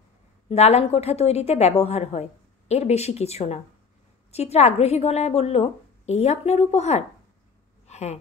দালান কোঠা তৈরিতে ব্যবহার হয়, এর বেশি কিছু না। চিত্রা আগ্রহী গলায় বলল, এই আপনার উপহার? হ্যাঁ।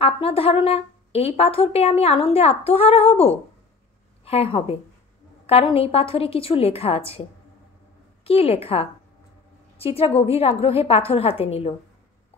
আপনার ধারণা এই পাথর পেয়ে আমি আনন্দে আত্মহারা হব? হ্যাঁ, হবে, কারণ এই পাথরে কিছু লেখা আছে। কি লেখা? চিত্রা গভীর আগ্রহে পাথর হাতে নিল।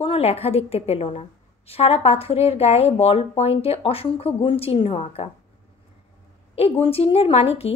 কোনো লেখা দেখতে পেল না। সারা পাথরের গায়ে বল পয়েন্টে অসংখ্য গুণচিহ্ন আঁকা। এই গুণচিহ্নের মানে কি?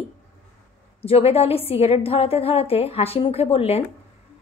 জবেদ আলী সিগারেট ধরাতে ধরাতে হাসি মুখে বললেন,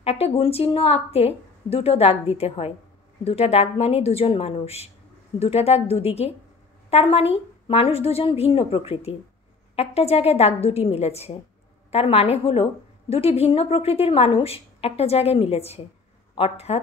একটা গুণচিহ্ন আঁকতে দুটো দাগ দিতে হয়। দুটা দাগ মানে দুজন মানুষ। দুটা দাগ দুদিকে, তার মানে মানুষ দুজন ভিন্ন প্রকৃতির। একটা জায়গায় দাগ দুটি মিলেছে, তার মানে হলো দুটি ভিন্ন প্রকৃতির মানুষ একটা জায়গায় মিলেছে, অর্থাৎ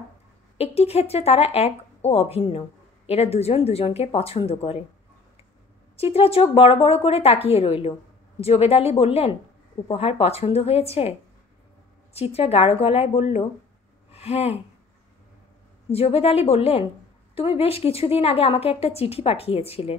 একটি ক্ষেত্রে তারা এক ও অভিন্ন। এরা দুজন দুজনকে পছন্দ করে। চিত্রা চোখ বড় বড় করে তাকিয়ে রইল। জবেদ আলী বললেন, উপহার পছন্দ হয়েছে? চিত্রা গাঢ় গলায় বলল, হ্যাঁ। জবেদ আলী বললেন, তুমি বেশ কিছুদিন আগে আমাকে একটা চিঠি পাঠিয়েছিলে।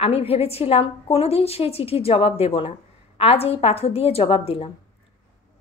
আমি ভেবেছিলাম কোনোদিন সেই চিঠির জবাব দেব না। আজ এই পাথর দিয়ে জবাব দিলাম।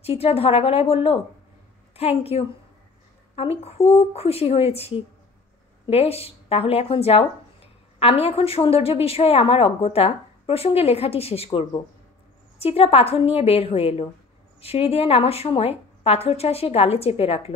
চিত্রা ধরা গলায় বলল, থ্যাংক ইউ, আমি খুব খুশি হয়েছি। বেশ, তাহলে এখন যাও। আমি এখন সৌন্দর্য বিষয়ে আমার অজ্ঞতা প্রসঙ্গে লেখাটি শেষ করব। চিত্রা পাথর নিয়ে বের হয়ে এলো। সিঁড়ি দিয়ে নামার সময় পাথরটা সে গালে চেপে রাখল।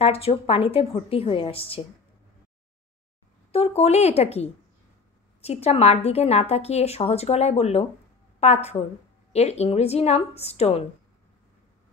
তার চোখ পানিতে ভর্তি হয়ে আসছে। তোর কোলে এটা কি? চিত্রা মার দিকে না তাকিয়ে সহজ গলায় বলল, পাথর, এর ইংরেজি নাম স্টোন।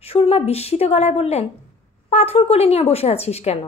সুরমা বিস্মিত গলায় বললেন, পাথর কোলে নিয়ে বসে আছিস কেন?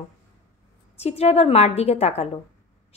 চিত্রা এবার মার দিকে তাকালো।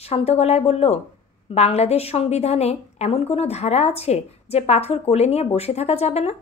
শান্ত গলায় বলল, বাংলাদেশ সংবিধানে এমন কোনো ধারা আছে যে পাথর কোলে নিয়ে বসে থাকা যাবে না?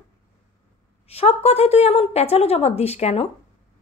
সব কথায় তুই এমন পেঁচালো জবাব দিস কেন?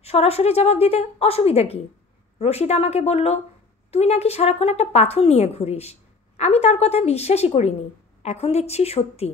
সরাসরি জবাব দিতে অসুবিধা কি? রশিদ আমাকে বলল, তুই নাকি সারাক্ষণ একটা পাথর নিয়ে ঘুরিস। আমি তার কথা বিশ্বাসই করিনি, এখন দেখছি সত্যি।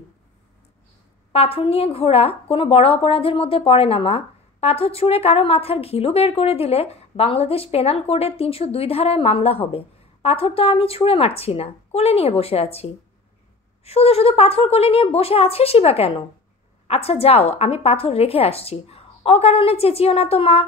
পাথর নিয়ে ঘোরা কোনো বড় অপরাধের মধ্যে পড়ে না মা। পাথর ছুঁড়ে কারো মাথার ঘিলু বের করে দিলে বাংলাদেশ পেনাল কোডের 302 ধারায় মামলা হবে। পাথর তো আমি ছুঁড়ে মারছি না, কোলে নিয়ে বসে আছি। শুধু শুধু পাথর কোলে নিয়ে বসে আছিসই বা কেন? আচ্ছা যাও, আমি পাথর রেখে আসছি। অকারণে চেঁচিও না তো মা।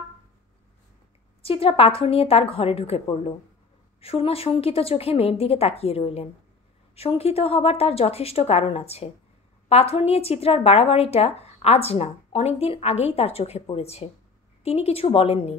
চিত্রা পাথর নিয়ে তার ঘরে ঢুকে পড়ল। সুরমা শঙ্কিত চোখে মেয়ের দিকে তাকিয়ে রইলেন। শঙ্কিত হবার তার যথেষ্ট কারণ আছে। পাথর নিয়ে চিত্রার বাড়াবাড়িটা আজ না, অনেক দিন আগেই তার চোখে পড়েছে। তিনি কিছু বলেননি,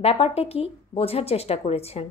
ব্যাপারটা কি বোঝার চেষ্টা করেছেন।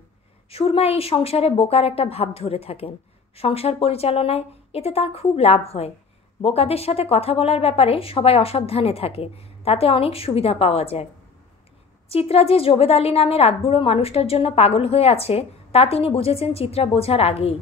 সুরমা এই সংসারে বোকার একটা ভাব ধরে থাকেন। সংসার পরিচালনায় এতে তার খুব লাভ হয়। বোকাদের সাথে কথা বলার ব্যাপারে সবাই অসাবধানে থাকে, তাতে অনেক সুবিধা পাওয়া যায়। চিত্রা যে জোবেদ আলী নামের আধবুড়ো মানুষটার জন্য পাগল হয়ে আছে তা তিনি বুঝেছেন চিত্রা বোঝার আগেই।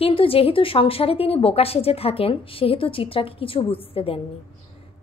কিন্তু যেহেতু সংসারে তিনি বোকা সেজে থাকেন, সেহেতু চিত্রাকে কিছু বুঝতে দেননি।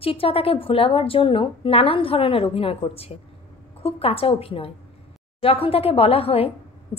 চিত্রা তাকে ভোলাবার জন্য নানান ধরনের অভিনয় করছে, খুব কাঁচা অভিনয়। যখন তাকে বলা হয়,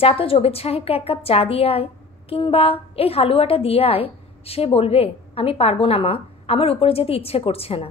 যা তো জোবেদ সাহেবকে এক কাপ চা দিয়ে আয়, কিংবা এই হালুয়াটা দিয়ে আয়, সে বলবে, আমি পারবো না মা, আমার উপরে যেতে ইচ্ছে করছে না।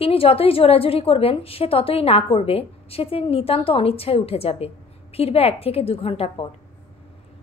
তিনি যতই জোরাজুরি করবেন সে ততই না করবে, সে নিতান্ত অনিচ্ছায় উঠে যাবে, ফিরবে 1 থেকে 2 ঘন্টা পর।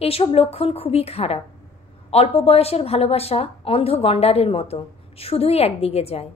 এইসব লক্ষণ খুবই খারাপ। অল্প বয়সের ভালোবাসা অন্ধ গন্ডারের মতো, শুধুই একদিকে যায়।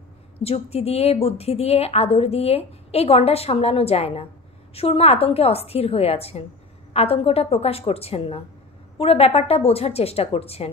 যুক্তি দিয়ে, বুদ্ধি দিয়ে, আদর দিয়ে এই গন্ডার সামলানো যায় না। সুরমা আতঙ্কে অস্থির হয়ে আছেন। আতঙ্কটা প্রকাশ করছেন না, পুরো ব্যাপারটা বোঝার চেষ্টা করছেন।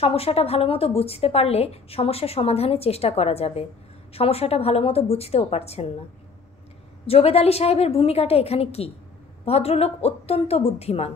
সমস্যাটা ভালোমতো বুঝতে পারলে সমস্যা সমাধানের চেষ্টা করা যাবে। সমস্যাটা ভালোমতো বুঝতেও পারছেন না। জোবেদ আলী সাহেবের ভূমিকাটা এখানে কি? ভদ্রলোক অত্যন্ত বুদ্ধিমান।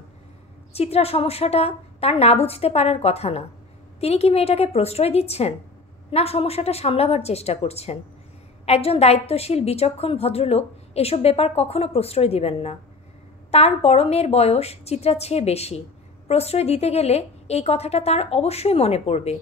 চিত্রা সমস্যাটা তার না বুঝতে পারার কথা না। তিনি কি মেয়েটাকে প্রশ্রয় দিচ্ছেন, না সমস্যাটা সামলাবার চেষ্টা করছেন? একজন দায়িত্বশীল বিচক্ষণ ভদ্রলোক এসব ব্যাপার কখনো প্রশ্রয় দিবেন না। তার বড় মেয়ের বয়স চিত্রার চেয়ে বেশি। প্রশ্রয় দিতে গেলে এই কথাটা তার অবশ্যই মনে পড়বে।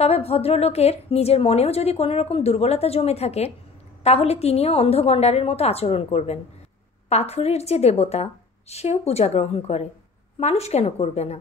তবে ভদ্রলোকের নিজের মনেও যদি কোনো রকম দুর্বলতা জমে থাকে, তাহলে তিনিও অন্ধগণ্ডারের মতো আচরণ করবেন। পাথরের যে দেবতা, সেও পূজা গ্রহণ করে, মানুষ কেন করবে না?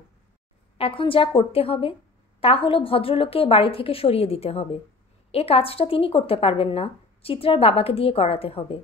এখন যা করতে হবে তা হলো ভদ্রলোককে বাড়ি থেকে সরিয়ে দিতে হবে। এ কাজটা তিনি করতে পারবেন না, চিত্রার বাবাকে দিয়ে করাতে হবে।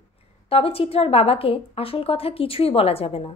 তবে চিত্রার বাবাকে আসল কথা কিছুই বলা যাবে না।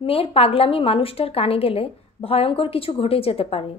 মেয়ের পাগলামি মানুষটার কানে গেলে ভয়ঙ্কর কিছু ঘটে যেতে পারে।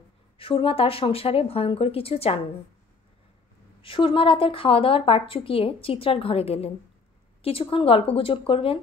সুরমা তার সংসারে ভয়ঙ্কর কিছু চান না। সুরমা রাতের খাওয়া দাওয়ার পাট চুকিয়ে চিত্রার ঘরে গেলেন। কিছুক্ষণ গল্পগুজব করবেন।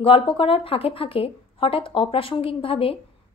গল্প করার ফাঁকে ফাঁকে হঠাৎ অপ্রাসঙ্গিকভাবে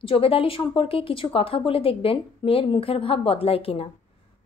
জোবেদ আলী সম্পর্কে কিছু কথা বলে দেখবেন মেয়ের মুখের ভাব বদলায় কিনা।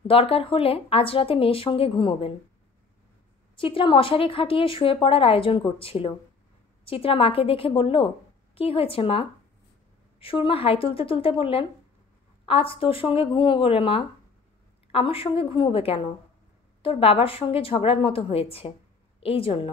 দরকার হলে আজ রাতে মেয়ের সঙ্গে ঘুমোবেন। চিত্রা মশারি খাটিয়ে শুয়ে পড়ার আয়োজন করছিল। চিত্রা মাকে দেখে বলল, কি হয়েছে মা? সুরমা হাই তুলতে তুলতে বললেন, আজ তোর সঙ্গে ঘুমোবো রে মা। আমার সঙ্গে ঘুমোবে কেন? তোর বাবার সঙ্গে ঝগড়ার মতো হয়েছে, এই জন্য।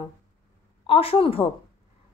অসম্ভব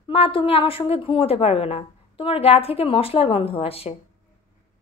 মা, তুমি আমার সঙ্গে ঘুমোতে পারবে না, তোমার গা থেকে মশলার গন্ধ আসে।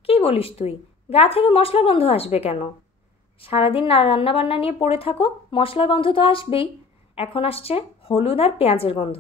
কি বলিস তুই? গা থেকে মশলার গন্ধ আসবে কেন? সারাদিন রান্নাবান্না নিয়ে পড়ে থাকো, মশলার গন্ধ তো আসবেই। এখন আসছে হলুদ আর পেঁয়াজের গন্ধ।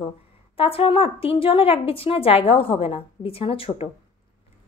তাছাড়া মা, 3 জনের এক বিছানায় জায়গাও হবে না, বিছানা ছোট।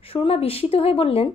সুরমা বিস্মিত হয়ে বললেন,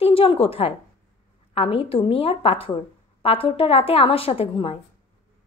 3 জন কোথায়? আমি, তুমি আর পাথর। পাথরটা রাতে আমার সাথে ঘুমায়।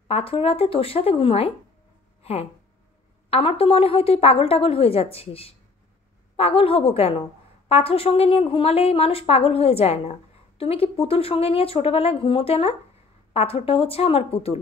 পাথর রাতে তোর সাথে ঘুমায়? হ্যাঁ। আমার তো মনে হয় তুই পাগল টাগল হয়ে যাচ্ছিস। পাগল হব কেন? পাথর সঙ্গে নিয়ে ঘুমালেই মানুষ পাগল হয়ে যায় না। তুমি কি পুতুল সঙ্গে নিয়ে ছোটোবেলায় ঘুমোতে না? পাথরটা হচ্ছে আমার পুতুল।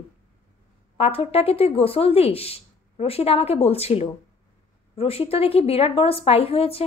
পাথরটাকে তুই গোসল দিস? রশিদ আমাকে বলছিল। রশিদ তো দেখি বিরাট বড় স্পাই হয়েছে,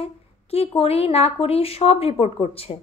কি করি না করি সব রিপোর্ট করছে।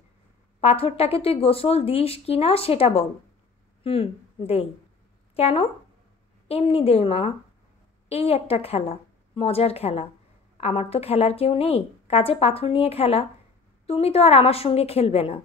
পাথরটাকে তুই গোসল দিস কি না সেটা বল। দেই। কেন? এমনি দেই মা, এই একটা খেলা, মজার খেলা। আমার তো খেলার কেউ নেই, কাজে পাথর নিয়ে খেলা। তুমি তো আর আমার সঙ্গে খেলবে না।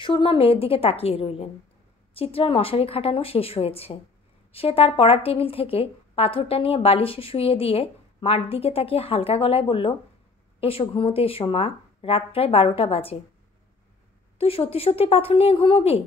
সুরমা মেয়ের দিকে তাকিয়ে রইলেন। চিত্রার মশারি খাটানো শেষ হয়েছে। সে তার পড়ার টেবিল থেকে পাথরটা নিয়ে বালিশে শুইয়ে দিয়ে মার দিকে তাকিয়ে হালকা গলায় বলল, এসো ঘুমোতে এসো মা, রাত প্রায় 12টা বাজে। তুই সত্যি সত্যি পাথর নিয়ে ঘুমোবি?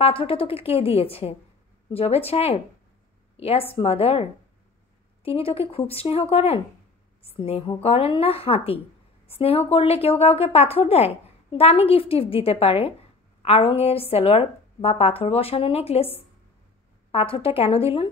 পাথরটা তোকে কে দিয়েছে? জবেদ সাহেব। ইয়াস মাদার। তিনি তোকে খুব স্নেহ করেন? স্নেহ করেন না হাতি। স্নেহ করলে কেউ কাউকে পাথর দেয়? দামি গিফট টিফট দিতে পারে, আড়ঙের সালোয়ার বা পাথর বসানো নেকলেস। পাথরটা কেন দিলেন?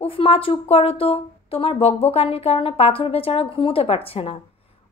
উফ মা, চুপ করো তো। তোমার বকবকানির কারণে পাথর বেচারা ঘুমোতে পারছে না।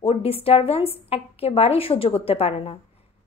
ওর ডিস্টারবেন্স একেবারেই সহ্য করতে পারে না।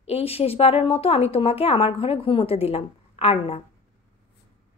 এই শেষবারের মতো আমি তোমাকে আমার ঘরে ঘুমোতে দিলাম, আর না।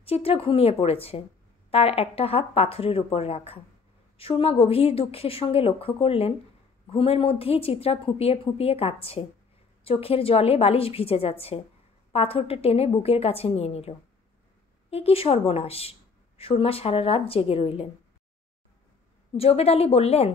চিত্রা ঘুমিয়ে পড়েছে, তার একটা হাত পাথরের উপর রাখা। সুরমা গভীর দুঃখের সঙ্গে লক্ষ্য করলেন ঘুমের মধ্যেই চিত্রা ফুঁপিয়ে ফুঁপিয়ে কাঁদছে। চোখের জলে বালিশ ভিজে যাচ্ছে। পাথরটা টেনে বুকের কাছে নিয়ে নিল। এ কি সর্বনাশ! সুরমা সারা রাত জেগে রইলেন। জবেদ আলী বললেন,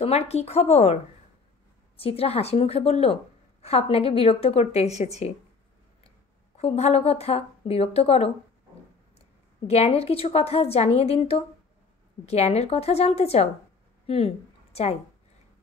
তোমার কি খবর? চিত্রা হাসি মুখে বলল, আপনাকে বিরক্ত করতে এসেছি। খুব ভালো কথা, বিরক্ত করো। জ্ঞানের কিছু কথা জানিয়ে দিন তো। জ্ঞানের কথা জানতে চাও? চাই।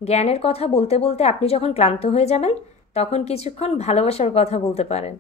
জ্ঞানের কথা বলতে বলতে আপনি যখন ক্লান্ত হয়ে যাবেন তখন কিছুক্ষণ ভালোবাসার কথা বলতে পারেন।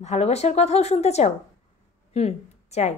ভালোবাসার কথাও শুনতে চাও? চাই।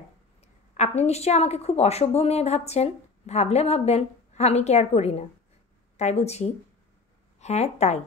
আপনি নিশ্চয়ই আমাকে খুব অসভ্য মেয়ে ভাবছেন। ভাবলে ভাববেন, আমি কেয়ার করি না। তাই বুঝি? হ্যাঁ, তাই।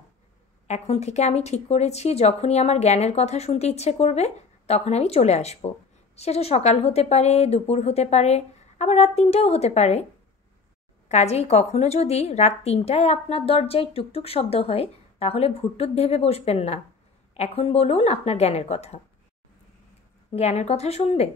এখন থেকে আমি ঠিক করেছি, যখনই আমার জ্ঞানের কথা শুনতে ইচ্ছে করবে তখন আমি চলে আসব। সেটা সকাল হতে পারে, দুপুর হতে পারে, আবার রাত 3টাও হতে পারে। কাজেই কখনো যদি রাত 3টায় আপনার দরজায় টুকটুক শব্দ হয় তাহলে ভুটটুট ভেবে বসবেন না। এখন বলুন আপনার জ্ঞানের কথা। জ্ঞানের কথা শুনবে?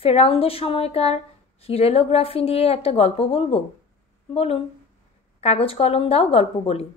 ফেরাউনদের সময়কার হিরেলোগ্রাফি নিয়ে একটা গল্প বলবো? বলুন। কাগজ কলম দাও, গল্প বলি।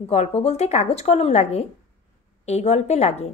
গল্প বলতে কাগজ কলম লাগে? এই গল্পে লাগে।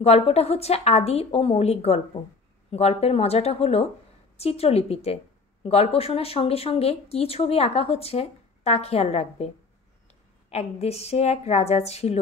গল্পটা হচ্ছে আদি ও মৌলিক গল্প। গল্পের মজাটা হলো চিত্রলিপিতে। গল্প শোনার সঙ্গে সঙ্গে কী ছবি আঁকা হচ্ছে তা খেয়াল রাখবে। এক দেশে এক রাজা ছিল,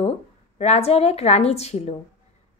রাজার এক রানী ছিল।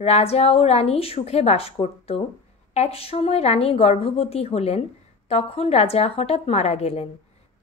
রাজা ও রানী সুখে বাস করত। এক সময় রানী গর্ভবতী হলেন, তখন রাজা হঠাৎ মারা গেলেন।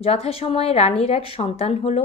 যথাসময়ে রানীর এক সন্তান হলো।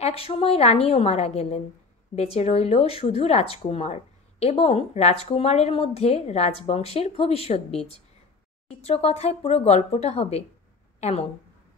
এক সময় রানীও মারা গেলেন। বেঁচে রইল শুধু রাজকুমার, এবং রাজকুমারের মধ্যে রাজবংশের ভবিষ্যৎ বীজ। চিত্রকথায় পুরো গল্পটা হবে এমন।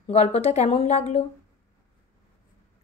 গল্পটা কেমন লাগলো?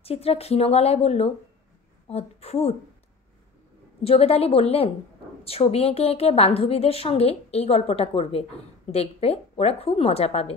চিত্রা ক্ষীণ গলায় বলল, অদ্ভুত। জবেদ আলী বললেন, ছবি এঁকে এঁকে বান্ধবীদের সঙ্গে এই গল্পটা করবে, দেখবে ওরা খুব মজা পাবে।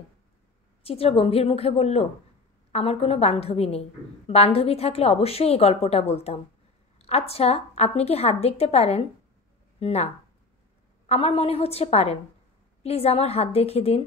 চিত্রা গম্ভীর মুখে বলল, আমার কোনো বান্ধবী নেই। বান্ধবী থাকলে অবশ্যই এই গল্পটা বলতাম। আচ্ছা, আপনি কি হাত দেখতে পারেন? না। আমার মনে হচ্ছে পারেন। প্লিজ আমার হাত দেখে দিন।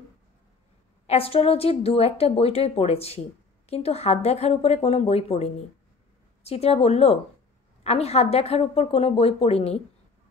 অ্যাস্ট্রোলজির 2-1টা বইটই পড়েছি, কিন্তু হাত দেখার উপরে কোনো বই পড়িনি। চিত্রা বলল, আমি হাত দেখার উপর কোনো বই পড়িনি,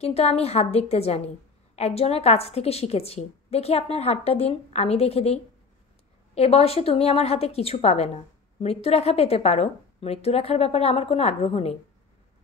কিন্তু আমি হাত দেখতে জানি। একজনের কাছ থেকে শিখেছি। দেখি আপনার হাতটা দিন, আমি দেখে দিই। এ বয়সে তুমি আমার হাতে কিছু পাবে না। মৃত্যুরেখা পেতে পারো। মৃত্যুরেখার ব্যাপারে আমার কোনো আগ্রহ নেই।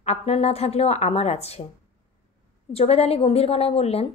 আপনার না থাকলেও আমার আছে। জবেদ আলী গম্ভীর গলায় বললেন,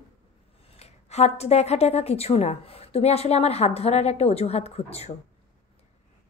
হাত দেখা টেকা কিছু না। তুমি আসলে আমার হাত ধরার একটা অজুহাত খুঁজছ।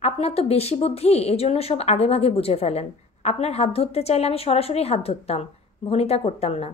আপনার তো বেশি বুদ্ধি, এই জন্য সব আগেভাগে বুঝে ফেলেন। আপনার হাত ধরতে চাইলে আমি সরাসরি হাত ধরতাম, ভনিতা করতাম না।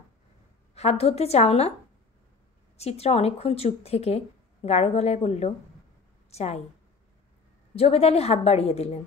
হাত ধরতে চাও না? চিত্রা অনেকক্ষণ চুপ থেকে গাঢ় গলায় বলল, চাই। জবেদ আলী হাত বাড়িয়ে দিলেন।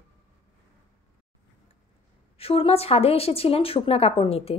সুরমা ছাদে এসেছিলেন শুকনা কাপড় নিতে।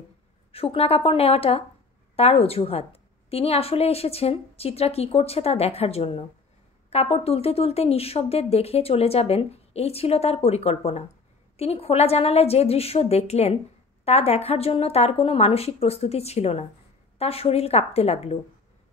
শুকনা কাপড় নেওয়াটা তার অজুহাত। তিনি আসলে এসেছেন চিত্রা কী করছে তা দেখার জন্য। কাপড় তুলতে তুলতে নিঃশব্দে দেখে চলে যাবেন, এই ছিল তার পরিকল্পনা। তিনি খোলা জানালায় যে দৃশ্য দেখলেন তা দেখার জন্য তার কোনো মানসিক প্রস্তুতি ছিল না। তার শরীর কাঁপতে লাগল।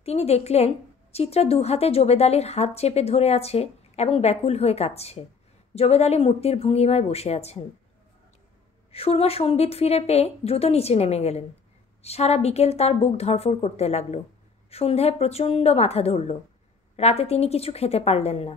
তিনি দেখলেন চিত্রা 2 হাতে জবেদ আলীর হাত চেপে ধরে আছে এবং ব্যাকুল হয়ে কাঁদছে। জবেদ আলী মূর্তির ভঙ্গিমায় বসে আছেন। সুরমা সম্বিত ফিরে পেয়ে দ্রুত নিচে নেমে গেলেন। সারা বিকেল তার বুক ধড়ফড় করতে লাগল। সন্ধ্যায় প্রচণ্ড মাথা ধরল। রাতে তিনি কিছু খেতে পারলেন না।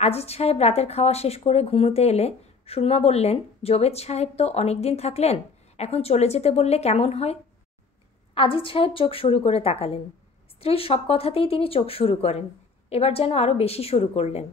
আজিজ সাহেব রাতের খাওয়া শেষ করে ঘুমোতে এলে সুরমা বললেন, জবেদ সাহেব তো অনেক দিন থাকলেন, এখন চলে যেতে বললে কেমন হয়? আজিজ সাহেব চোখ সরু করে তাকালেন। স্ত্রীর সব কথাতেই তিনি চোখ সরু করেন। এবার যেন আরও বেশি সরু করলেন।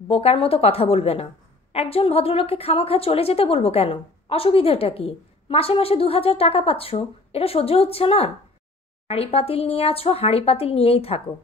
বোকার মতো কথা বলবে না। একজন ভদ্রলোককে খামাখা চলে যেতে বলবো কেন? অসুবিধাটা কি? মাসে মাসে 2000 টাকা পাচ্ছ, এটা সহ্য হচ্ছে না? হাঁড়ি পাতিল নিয়ে আছো, হাঁড়ি পাতিল নিয়েই থাকো।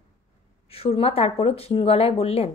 সুরমা তারপরও ক্ষীণ গলায় বললেন,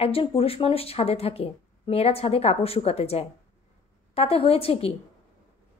একজন পুরুষ মানুষ ছাদে থাকে, মেয়েরা ছাদে কাপড় শুকাতে যায়। তাতে হয়েছে কি?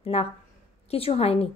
না, কিছু হয়নি।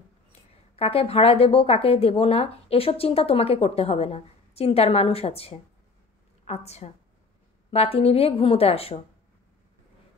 কাকে ভাড়া দেব, কাকে দেব না, এসব চিন্তা তোমাকে করতে হবে না। চিন্তার মানুষ আছে। আচ্ছা, বাতি নিভিয়ে ঘুমোতে আসো।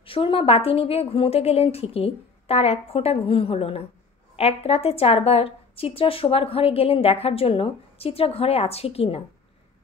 সুরমা বাতি নিভিয়ে ঘুমোতে গেলেন ঠিকই, তার এক ফোঁটা ঘুম হলো না। এক রাতে 4 বার চিত্রা শোবার ঘরে গেলেন দেখার জন্য চিত্রা ঘরে আছে কি না।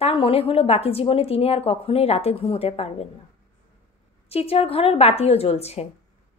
তার মনে হলো বাকি জীবনে তিনি আর কখনোই রাতে ঘুমোতে পারবেন না। চিত্রার ঘরের বাতিও জ্বলছে।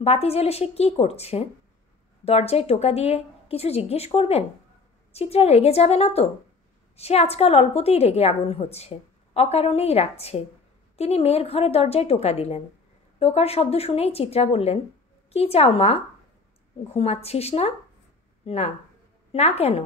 বাতি জ্বেলে সে কী করছে? দরজায় টোকা দিয়ে কিছু জিজ্ঞেস করবেন? চিত্রা রেগে যাবে না তো? সে আজকাল অল্পতেই রেগে আগুন হচ্ছে, অকারণেই রাখছে। তিনি মেয়ের ঘরের দরজায় টোকা দিলেন। টোকার শব্দ শুনেই চিত্রা বললেন, কি চাও মা? ঘুমাচ্ছিস না? না। না কেন?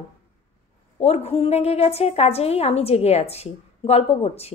ওর ঘুম ভেঙে গেছে, কাজেই আমি জেগে আছি, গল্প করছি।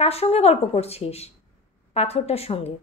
কার সঙ্গে গল্প করছিস? পাথরটার সঙ্গে।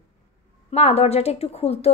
মা, দরজাটা একটু খুলতো।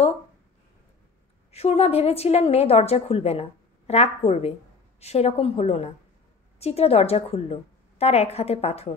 সুরমা ভেবেছিলেন মেয়ে দরজা খুলবে না, রাগ করবে। সেরকম হলো না। চিত্রা দরজা খুলল। তার এক হাতে পাথর।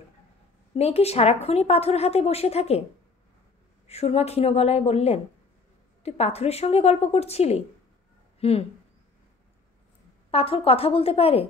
মেয়ে কি সারাক্ষণই পাথর হাতে বসে থাকে? সুরমা ক্ষীণ গলায় বললেন, তুই পাথরের সঙ্গে গল্প করছিলি? হুম। পাথর কথা বলতে পারে?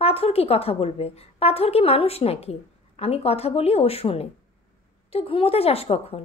পাথর কি কথা বলবে? পাথর কি মানুষ নাকি? আমি কথা বলি, ও শোনে। তুই ঘুমোতে যাস কখন?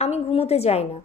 আমি ঘুমোতে যাই না।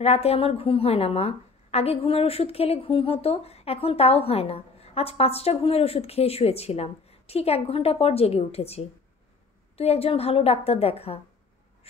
রাতে আমার ঘুম হয় না মা। আগে ঘুমের ওষুধ খেলে ঘুম হতো, এখন তাও হয় না। আজ 5টা ঘুমের ওষুধ খেয়ে শুয়েছিলাম, ঠিক 1 ঘন্টা পর জেগে উঠেছি। তুই একজন ভালো ডাক্তার দেখা।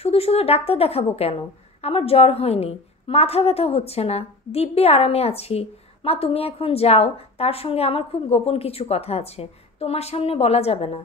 শুধু শুধু ডাক্তার দেখাবো কেন? আমার জ্বর হয়নি, মাথা ব্যথা হচ্ছে না, দিব্যি আরামে আছি। মা, তুমি এখন যাও, তার সঙ্গে আমার খুব গোপন কিছু কথা আছে, তোমার সামনে বলা যাবে না।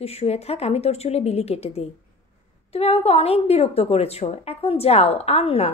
তুই শুয়ে থাক, আমি তোর চুলে বিলি কেটে দিই। তুমি আমাকে অনেক বিরক্ত করেছো, এখন যাও, আর না।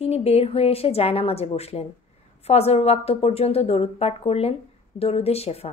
তিনি বের হয়ে এসে জায়নামাজে বসলেন। ফজর ওয়াক্ত পর্যন্ত দরুদ পাঠ করলেন, দরুদে শেফা।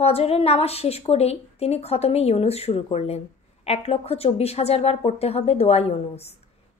ফজরের নামাজ শেষ করেই তিনি খতমে ইউনুস শুরু করলেন। 1,24,000 বার পড়তে হবে দোয়া ইউনুস।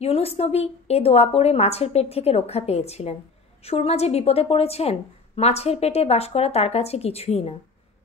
ইউনুস নবী এ দোয়া পড়ে মাছের পেট থেকে রক্ষা পেয়েছিলেন। সুরমা যে বিপদে পড়েছেন, মাছের পেটে বাস করা তার কাছে কিছুই না।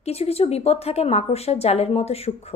কিছু কিছু বিপদ থাকে মাকড়সার জালের মতো সূক্ষ্ম,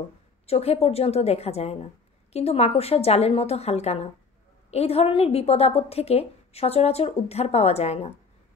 চোখে পর্যন্ত দেখা যায় না, কিন্তু মাকড়সার জালের মতো হালকা না। এই ধরনের বিপদ আপদ থেকে সচরাচর উদ্ধার পাওয়া যায় না।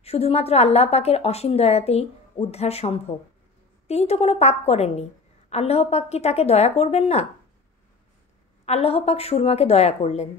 শুধুমাত্র আল্লাহ পাকের অসীম দয়াতেই উদ্ধার সম্ভব। তিনি তো কোনো পাপ করেননি, আল্লাহ পাক কি তাকে দয়া করবেন না? আল্লাহ পাক সুরমাকে দয়া করলেন।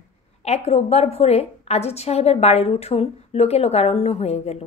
এক রোববার ভোরে আজিজ সাহেবের বাড়ির উঠোন লোকে লোকারণ্য হয়ে গেল।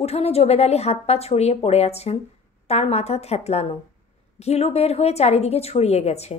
উঠোনে জোবেদ আলী হাত পা ছড়িয়ে পড়ে আছেন, তার মাথা থ্যাতলানো, ঘিলু বের হয়ে চারিদিকে ছড়িয়ে গেছে।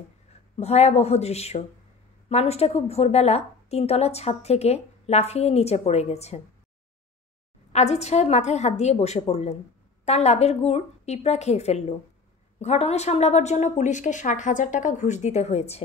ভয়াবহ দৃশ্য। মানুষটা খুব ভোরবেলা 3তলার ছাদ থেকে লাফিয়ে নিচে পড়ে গেছে। আজিজ সাহেব মাথায় হাত দিয়ে বসে পড়লেন। তার লাভের গুড় পিঁপড়া খেয়ে ফেলল। ঘটনা সামলাবার জন্য পুলিশকে 60,000 টাকা ঘুষ দিতে হয়েছে।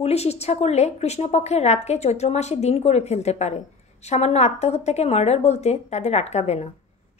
পুলিশ ইচ্ছা করলে কৃষ্ণপক্ষের রাতকে চৈত্র মাসে দিন করে ফেলতে পারে। সামান্য আত্মহত্যাকে মার্ডার বলতে তাদের আটকাবে না।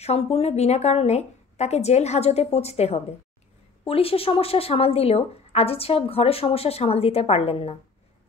সম্পূর্ণ বিনা কারণে তাকে জেল হাজতে পৌঁছতে হবে। পুলিশের সমস্যা সামাল দিলেও আজিজ সাহেব ঘরের সমস্যা সামাল দিতে পারলেন না।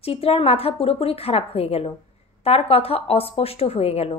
চিত্রার মাথা পুরোপুরি খারাপ হয়ে গেল। তার কথা অস্পষ্ট হয়ে গেল।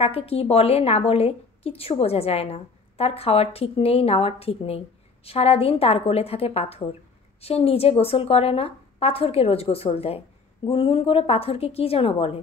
কাকে কি বলে না বলে কিচ্ছু বোঝা যায় না। তার খাওয়ার ঠিক নেই, নাওয়ার ঠিক নেই। সারাদিন তার কোলে থাকে পাথর। সে নিজে গোসল করে না, পাথরকে রোজ গোসল দেয়। গুনগুন করে পাথরকে কি যেন বলে।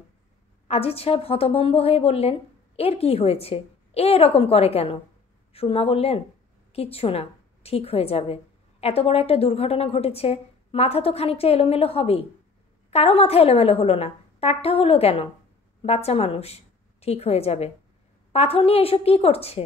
আজিজ সাহেব হতভম্ব হয়ে বললেন, এর কি হয়েছে? এরকম করে কেন? সুরমা বললেন, কিচ্ছু না, ঠিক হয়ে যাবে। এত বড় একটা দুর্ঘটনা ঘটেছে, মাথা তো খানিকটা এলোমেলো হবেই। কারো মাথা এলোমেলো হলো না, তারটা হলো কেন? বাচ্চা মানুষ, ঠিক হয়ে যাবে। পাথর নিয়ে এসব কী করছে?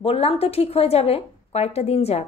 বললাম তো ঠিক হয়ে যাবে, কয়েকটা দিন যাক।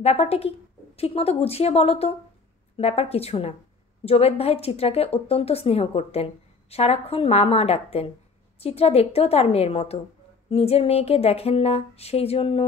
ব্যাপারটা কি ঠিকমতো গুছিয়ে বলো তো। ব্যাপার কিছু না। জোবেদ ভাই চিত্রাকে অত্যন্ত স্নেহ করতেন, সারাক্ষণ মা মা ডাকতেন। চিত্রা দেখতেও তার মেয়ের মতো। নিজের মেয়েকে দেখেন না, সেই জন্য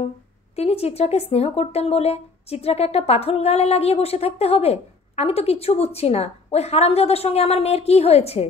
তিনি চিত্রাকে স্নেহ করতেন বলে চিত্রাকে একটা পাথর গালে লাগিয়ে বসে থাকতে হবে? আমি তো কিচ্ছু বুঝছি না। ওই হারামজাদার সঙ্গে আমার মেয়ের কি হয়েছে?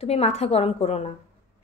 তুমি মাথা গরম করো না,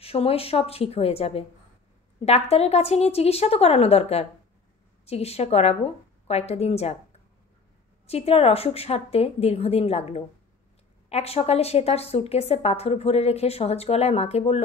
সময় সব ঠিক হয়ে যাবে। ডাক্তারের কাছে নিয়ে চিকিৎসা তো করানো দরকার। চিকিৎসা করাবো, কয়েকটা দিন যাক। চিত্রার অসুখ সারতে দীর্ঘদিন লাগলো। এক সকালে সে তার সুটকেসে পাথর ভরে রেখে সহজ গলায় মাকে বলল,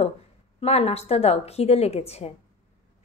মা নাস্তা দাও, খিদে লেগেছে।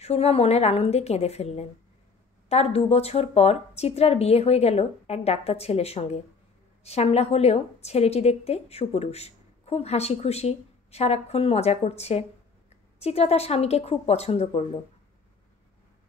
সুরমা মনের আনন্দে কেঁদে ফেললেন। তার 2 বছর পর চিত্রার বিয়ে হয়ে গেল এক ডাক্তার ছেলের সঙ্গে। শ্যামলা হলেও ছেলেটি দেখতে সুপুরুষ, খুব হাসি খুশি, সারাক্ষণ মজা করছে। চিত্রা তার স্বামীকে খুব পছন্দ করল।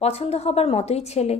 পছন্দ হবার মতোই ছেলে।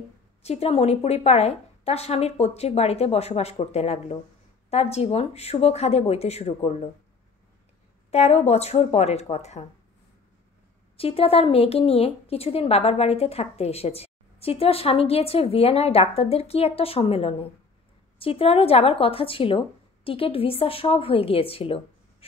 চিত্রা মণিপুরি পাড়ায় তার স্বামীর পৈতৃক বাড়িতে বসবাস করতে লাগলো। তার জীবন শুভ খাদে বইতে শুরু করলো। 13 বছর পরের কথা। চিত্রা তার মেয়েকে নিয়ে কিছুদিন বাবার বাড়িতে থাকতে এসেছে। চিত্রার স্বামী গিয়েছে ভিয়েনায় ডাক্তারদের কি একটা সম্মেলনে। চিত্রারও যাবার কথা ছিল, টিকিট ভিসা সব হয়ে গিয়েছিল।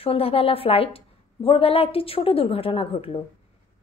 সন্ধ্যাবেলা ফ্লাইট। ভোরবেলা একটি ছোট দুর্ঘটনা ঘটল।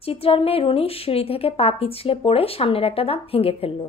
চিত্রার মেয়ে রুনি সিঁড়ি থেকে পা পিছলে পড়ে সামনের একটা দাঁত ভেঙে ফেলল।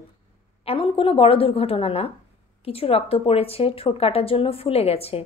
এমন কোনো বড় দুর্ঘটনা না, কিছু রক্ত পড়েছে, ঠোঁট কাটার জন্য ফুলে গেছে।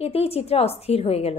এতেই চিত্রা অস্থির হয়ে গেল।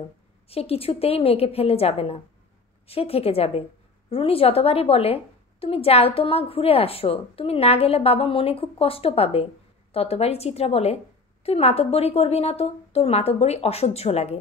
সে কিছুতেই মেয়েকে ফেলে যাবে না, সে থেকে যাবে। রুনি যতবারই বলে, তুমি যাও তো মা, ঘুরে আসো, তুমি না গেলে বাবা মনে খুব কষ্ট পাবে, ততবারই চিত্রা বলে, তুই মাতব্বরি করবি না তো, তোর মাতব্বরি অসহ্য লাগে।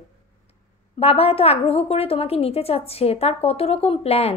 বাবা এত আগ্রহ করে তোমাকে নিতে চাচ্ছে, তার কত রকম প্ল্যান।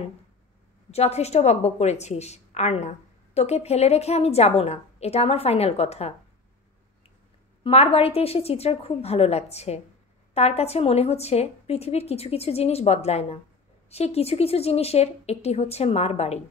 যথেষ্ট বকবক করেছিস, আর না, তোকে ফেলে রেখে আমি যাব না, এটা আমার ফাইনাল কথা। মার বাড়িতে এসে চিত্রার খুব ভালো লাগছে। তার কাছে মনে হচ্ছে পৃথিবীর কিছু কিছু জিনিস বদলায় না, সেই কিছু কিছু জিনিসের একটি হচ্ছে মার বাড়ি।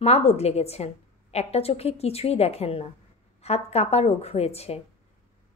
মা বদলে গেছেন, একটা চোখে কিছুই দেখেন না, হাত কাঁপা রোগ হয়েছে,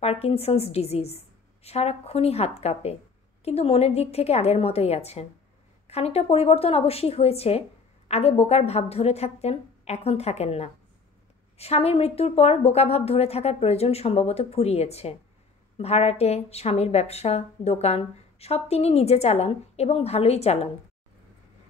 পার্কিনসন্স ডিজিজ, সারাক্ষণই হাত কাঁপে, কিন্তু মনের দিক থেকে আগের মতোই আছেন। খানিকটা পরিবর্তন অবশ্যই হয়েছে, আগে বোকার ভাব ধরে থাকতেন, এখন থাকেন না। স্বামীর মৃত্যুর পর বোকা ভাব ধরে থাকার প্রয়োজন সম্ভবত ফুরিয়েছে। ভাড়াটে, স্বামীর ব্যবসা, দোকান সব তিনি নিজে চালান এবং ভালোই চালান।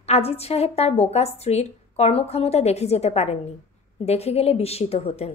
আজিজ সাহেব তার বোকা স্ত্রীর কর্মক্ষমতা দেখে যেতে পারেননি, দেখে গেলে বিস্মিত হতেন।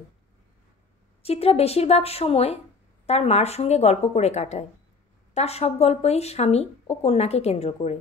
চিত্রা বেশিরভাগ সময় তার মার সঙ্গে গল্প করে কাটায়, তার সব গল্পই স্বামী ও কন্যাকে কেন্দ্র করে।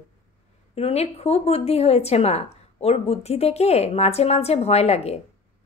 রুনির খুব বুদ্ধি হয়েছে মা, ওর বুদ্ধি দেখে মাঝে মাঝে ভয় লাগে।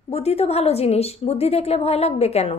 বুদ্ধি তো ভালো জিনিস, বুদ্ধি দেখলে ভয় লাগবে কেন?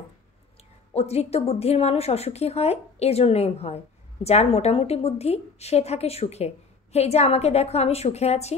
অতিরিক্ত বুদ্ধির মানুষ অসুখী হয়, এজন্যই ভয়। যার মোটামুটি বুদ্ধি সে থাকে সুখে। এই যে আমাকে দেখো, আমি সুখে আছি।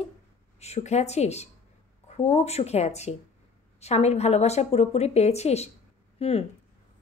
সুখে আছিস? খুব সুখে আছি। স্বামীর ভালোবাসা পুরোপুরি পেয়েছিস?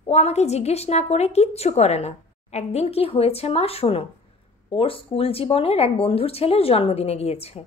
ও আমাকে জিজ্ঞেস না করে কিচ্ছু করে না। একদিন কি হয়েছে মা শোনো। ওর স্কুল জীবনের এক বন্ধুর ছেলের জন্মদিনে গিয়েছে,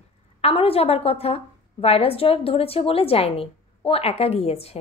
আমারও যাবার কথা, ভাইরাস জয়েব ধরেছে বলে যায়নি, ও একা গিয়েছে।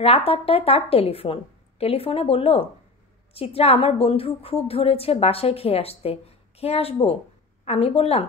রাত 8টায় তার টেলিফোনে বলল, চিত্রা আমার বন্ধু খুব ধরেছে বাসায় খেয়ে আসতে, খেয়ে আসবো? আমি বললাম,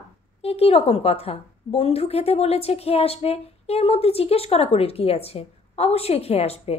এ কী রকম কথা, বন্ধু খেতে বলেছে খেয়ে আসবে, এর মধ্যে জিজ্ঞেস করাকরির কি আছে? অবশ্যই খেয়ে আসবে।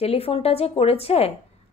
টেলিফোনটা যে করেছে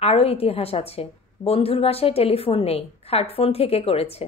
আরও ইতিহাস আছে, বন্ধুর বাসায় টেলিফোন নেই, খাটফোন থেকে করেছে।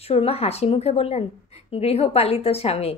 সুরমা হাসি মুখে বললেন, গৃহপালিত স্বামী।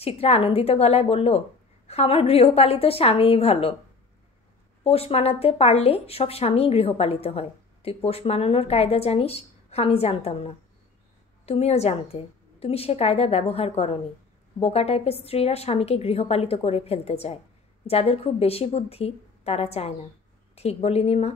চিত্রা আনন্দিত গলায় বলল, আমার গৃহপালিত স্বামীই ভালো। পোষ মানাতে পারলে সব স্বামীই গৃহপালিত হয়। তুই পোষ মানানোর কায়দা জানিস? আমি জানতাম না। তুমিও জানতে, তুমি সে কায়দা ব্যবহার করনি। বোকা টাইপের স্ত্রীরা স্বামীকে গৃহপালিত করে ফেলতে চায়, যাদের খুব বেশি বুদ্ধি তারা চায় না। ঠিক বলিনি মা?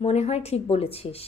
মনে হয় ঠিক বলেছিস।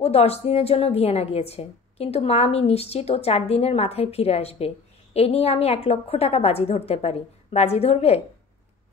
ও 10 দিনের জন্য ভিয়েনা গিয়েছে, কিন্তু মা আমি নিশ্চিত ও 4 দিনের মাথায় ফিরে আসবে। এই নিয়ে আমি 1 লক্ষ টাকা বাজি ধরতে পারি। বাজি ধরবে?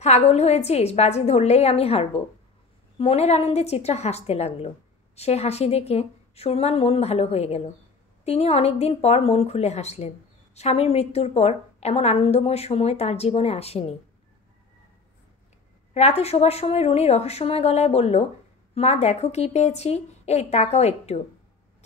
পাগল হয়েছিস, বাজি ধরলেই আমি হারব। মনের আনন্দে চিত্রা হাসতে লাগলো। সে হাসি দেখে সুরমার মন ভালো হয়ে গেল। তিনি অনেক দিন পর মন খুলে হাসলেন। স্বামীর মৃত্যুর পর এমন আনন্দময় সময় তার জীবনে আসেনি। রাতে শোবার সময় রুনি রহস্যময় গলায় বলল, মা দেখো কি পেয়েছি, এই তাকাও একটু।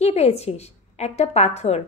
কি পেয়েছিস? একটা পাথর।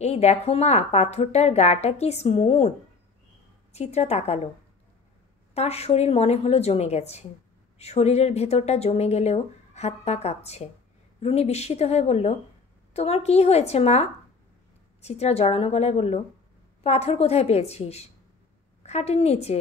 এই দেখো মা, পাথরটার গাটা কি স্মুথ। চিত্রা তাকালো। তার শরীর মনে হলো জমে গেছে। শরীরের ভেতরটা জমে গেলেও হাত পা কাঁপছে। রুনি বিস্মিত হয়ে বলল, তোমার কি হয়েছে মা? চিত্রা জড়ানো গলায় বলল, পাথর কোথায় পেয়েছিস? খাটের নিচে।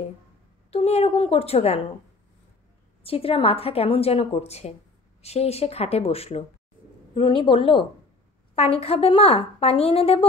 তুমি এরকম করছো কেন? চিত্রা মাথা কেমন যেন করছে। সে এসে খাটে বসল। রুনি বলল, পানি খাবে মা? পানি এনে দেব?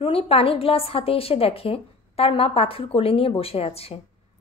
রুনি পানির গ্লাস হাতে এসে দেখে তার মা পাথর কোলে নিয়ে বসে আছে।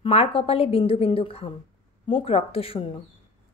মার কপালে বিন্দু বিন্দু ঘাম, মুখ রক্তশূন্য,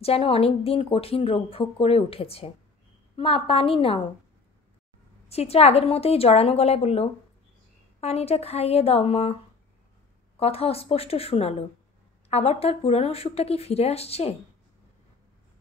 যেন অনেক দিন কঠিন রোগ ভোগ করে উঠেছে। মা পানি নাও। চিত্রা আগের মতোই জড়ানো গলায় বলল, পানিটা খাইয়ে দাও মা। কথা অস্পষ্ট শোনালো। আবার তার পুরানো অসুখটা কি ফিরে আসছে?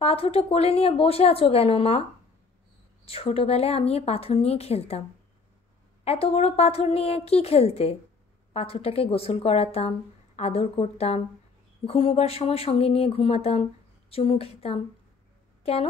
পাথরটা কোলে নিয়ে বসে আছো কেন মা? ছোটবেলায় আমি এ পাথর নিয়ে খেলতাম। এত বড় পাথর নিয়ে কি খেলতে? পাথরটাকে গোসল করাতাম, আদর করতাম, ঘুমোবার সময় সঙ্গে নিয়ে ঘুমাতাম, চুমু খেতাম। কেন?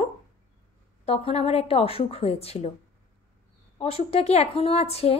তখন আমার একটা অসুখ হয়েছিল। অসুখটা কি এখনও আছে?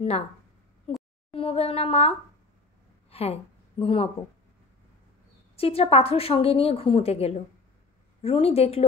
না। ঘুমোবেও না মা? হ্যাঁ, ঘুমাবো। চিত্রা পাথর সঙ্গে নিয়ে ঘুমোতে গেল। রুনি দেখল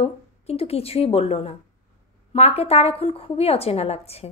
কিন্তু কিছুই বলল না। মাকে তার এখন খুবই অচেনা লাগছে।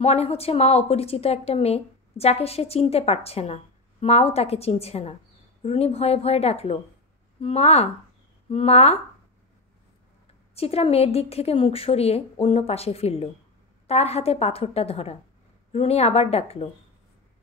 মনে হচ্ছে মা অপরিচিত একটা মেয়ে, যাকে সে চিনতে পারছে না। মাও তাকে চিনছে না। রুনি ভয়ে ভয়ে ডাকল, মা, মা। চিত্রা মেয়ের দিক থেকে মুখ সরিয়ে অন্য পাশে ফিরল। তার হাতে পাথরটা ধরা। রুনি আবার ডাকল,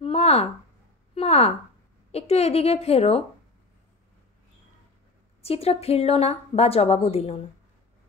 মা, মা, একটু এদিকে ফেরো। চিত্রা ফিরল না বা জবাবও দিল না।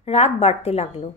রাত বাড়তে লাগলো।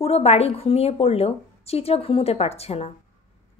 পুরো বাড়ি ঘুমিয়ে পড়লেও চিত্রা ঘুমোতে পারছে না।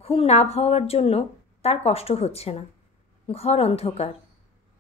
ঘুম না ভাবার জন্য তার কষ্ট হচ্ছে না। ঘর অন্ধকার।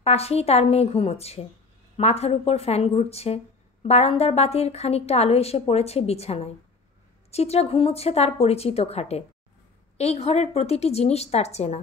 পাশেই তার মেয়ে ঘুমোচ্ছে। মাথার উপর ফ্যান ঘুরছে। বারান্দার বাতির খানিকটা আলো এসে পড়েছে বিছানায়। চিত্রা ঘুমোচ্ছে তার পরিচিত খাটে। এই ঘরের প্রতিটি জিনিস তার চেনা।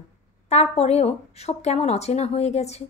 তারপরেও সব কেমন অচেনা হয়ে গেছে।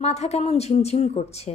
মাথা কেমন ঝিমঝিম করছে।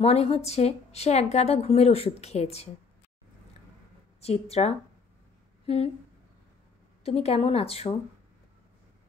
মনে হচ্ছে সে একগাদা ঘুমের ওষুধ খেয়েছে। চিত্রা, তুমি কেমন আছো?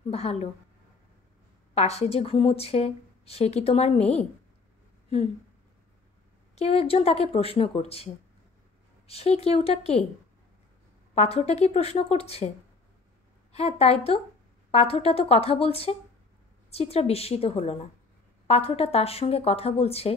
ভালো। পাশে যে ঘুমোচ্ছে সে কি তোমার মেয়ে? কেউ একজন তাকে প্রশ্ন করছে। সেই কেউটা কে? পাথরটা কি প্রশ্ন করছে? হ্যাঁ, তাই তো। পাথরটা তো কথা বলছে। চিত্রা বিস্মিত হলো না। পাথরটা তার সঙ্গে কথা বলছে,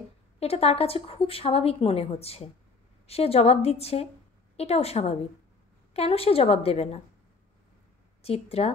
এটা তার কাছে খুব স্বাভাবিক মনে হচ্ছে। সে জবাব দিচ্ছে, এটাও স্বাভাবিক। কেন সে জবাব দেবে না? চিত্রা,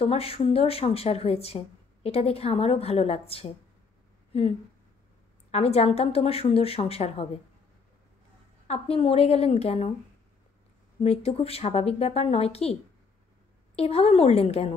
তোমার সুন্দর সংসার হয়েছে, এটা দেখে আমারও ভালো লাগছে। আমি জানতাম তোমার সুন্দর সংসার হবে। আপনি মরে গেলেন কেন? মৃত্যু খুব স্বাভাবিক ব্যাপার নয় কি? এভাবে মরলেন কেন?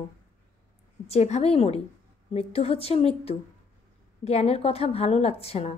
যেভাবেই মরি, মৃত্যু হচ্ছে মৃত্যু। জ্ঞানের কথা ভালো লাগছে না।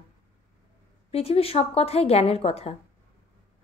পৃথিবীর সব কথাই জ্ঞানের কথা।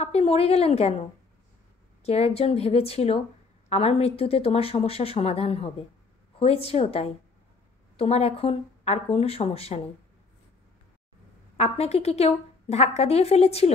আপনি মরে গেলেন কেন? কেউ একজন ভেবেছিল আমার মৃত্যুতে তোমার সমস্যার সমাধান হবে। হয়েছেও তাই। তোমার এখন আর কোনো সমস্যা নেই। আপনাকে কি কেউ ধাক্কা দিয়ে ফেলেছিল?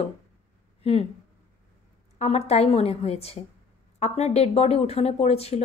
আমার তাই মনে হয়েছে। আপনার ডেড বডি উঠোনে পড়েছিল,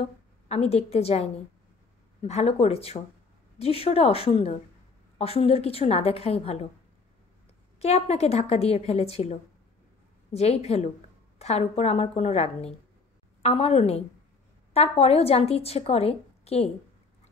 আমি দেখতে যাইনি। ভালো করেছ। দৃশ্যটা অসুন্দর। অসুন্দর কিছু না দেখাই ভালো। কে আপনাকে ধাক্কা দিয়ে ফেলেছিল? যেই ফেলুক, তার উপর আমার কোনো রাগ নেই। আমারও নেই। তারপরেও জানতে ইচ্ছে করে কে।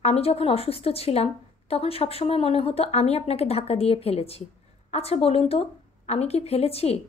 আমি যখন অসুস্থ ছিলাম তখন সবসময় মনে হতো আমি আপনাকে ধাক্কা দিয়ে ফেলেছি। আচ্ছা বলুন তো, আমি কি ফেলেছি?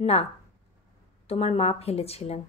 না, তোমার মা ফেলেছিলেন।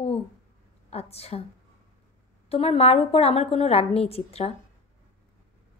ও আচ্ছা। তোমার মার উপর আমার কোনো রাগ নেই চিত্রা।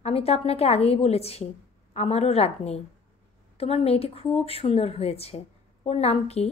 আমি তো আপনাকে আগেই বলেছি, আমারও রাগ নেই। তোমার মেয়েটি খুব সুন্দর হয়েছে। ওর নাম কি?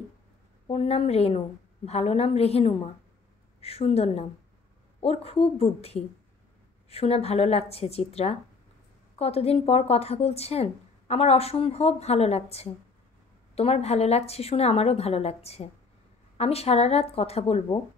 ওর নাম রেনু। ভালো নাম, রেহেনুমা। সুন্দর নাম। ওর খুব বুদ্ধি। শুনে ভালো লাগছে চিত্রা। কতদিন পর কথা বলছেন, আমার অসম্ভব ভালো লাগছে। তোমার ভালো লাগছে শুনে আমারও ভালো লাগছে। আমি সারা রাত কথা বলবো।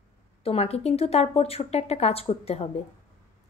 তোমাকে কিন্তু তারপর ছোট্ট একটা কাজ করতে হবে।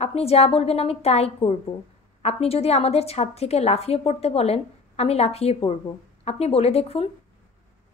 আপনি যা বলবেন আমি তাই করব। আপনি যদি আমাদের ছাদ থেকে লাফিয়ে পড়তে বলেন, আমি লাফিয়ে পড়ব। আপনি বলে দেখুন।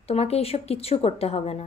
তোমাকে এইসব কিচ্ছু করতে হবে না।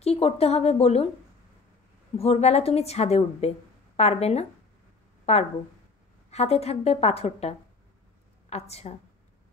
কি করতে হবে বলুন? ভোরবেলা তুমি ছাদে উঠবে। পারবে না? পারবো। হাতে থাকবে পাথরটা। আচ্ছা।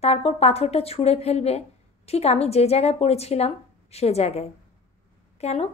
তারপর পাথরটা ছুঁড়ে ফেলবে ঠিক আমি যে জায়গায় পড়েছিলাম সে জায়গায়। কেন?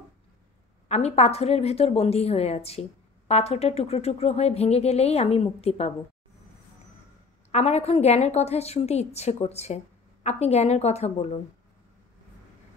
আমি পাথরের ভেতর বন্দী হয়ে আছি। পাথরটা টুকরো টুকরো হয়ে ভেঙে গেলেই আমি মুক্তি পাব। আমার এখন জ্ঞানের কথা শুনতে ইচ্ছে করছে। আপনি জ্ঞানের কথা বলুন।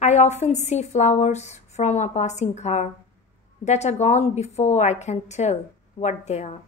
I often see flowers from a passing car that are gone before I can tell what they are.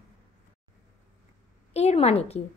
এর মানে কি?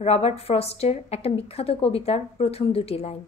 রবার্ট ফ্রস্টের একটা বিখ্যাত কবিতার প্রথম দুটি লাইন।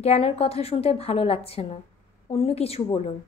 জ্ঞানের কথা শুনতে ভালো লাগছে না। অন্য কিছু বলুন।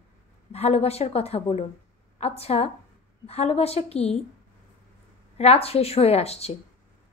ভালোবাসার কথা বলুন। আচ্ছা, ভালোবাসা কি? রাত শেষ হয়ে আসছে।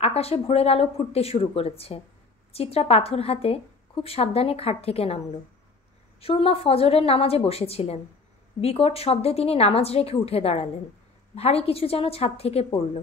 আকাশে ভোরের আলো ফুটতে শুরু করেছে। চিত্রা পাথর হাতে খুব সাবধানে খাট থেকে নামল। সুরমা ফজরের নামাজে বসেছিলেন। বিকট শব্দে তিনি নামাজ রেখে উঠে দাঁড়ালেন। ভারী কিছু যেন ছাদ থেকে পড়ল।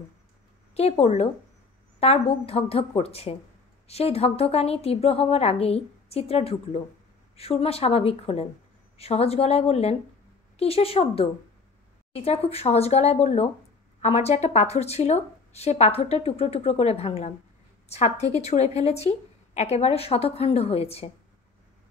কে পড়ল? তার বুক ধকধক করছে। সেই ধকধকানি তীব্র হওয়ার আগেই চিত্রা ঢুকল। সুরমা স্বাভাবিক হলেন। সহজ গলায় বললেন, কিসের শব্দ? চিত্রা খুব সহজ গলায় বলল, আমার যে একটা পাথর ছিল, সে পাথরটা টুকরো টুকরো করে ভাঙলাম। ছাদ থেকে ছুঁড়ে ফেলেছি, একেবারে শতখণ্ড হয়েছে।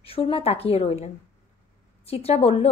সুরমা তাকিয়ে রইলেন। চিত্রা বলল,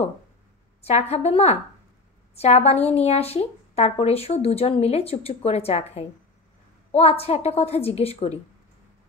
চা খাবে মা? চা বানিয়ে নিয়ে আসি, তারপর এসো, দুজন মিলে চুপচুপ করে চা খাই। ও আচ্ছা, একটা কথা জিজ্ঞেস করি,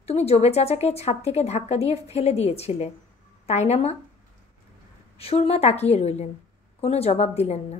তুমি জবে চাচাকে ছাদ থেকে ধাক্কা দিয়ে ফেলে দিয়েছিলে, তাই না মা? সুরমা তাকিয়ে রইলেন, কোনো জবাব দিলেন না।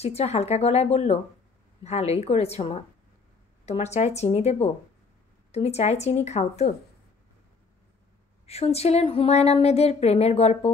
চিত্রা হালকা গলায় বলল, ভালোই করেছ মা। তোমার চায়ে চিনি দেব? তুমি চায়ে চিনি খাও তো? শুনছিলেন হুমায়ুন আহমেদের প্রেমের গল্প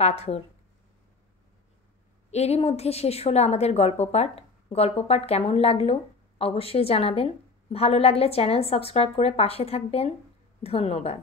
পাথর। এরই মধ্যে শেষ হলো আমাদের গল্পপাঠ কেমন লাগলো অবশ্যই জানাবেন। ভালো লাগলে চ্যানেল সাবস্ক্রাইব করে পাশে থাকবেন। ধন্যবাদ।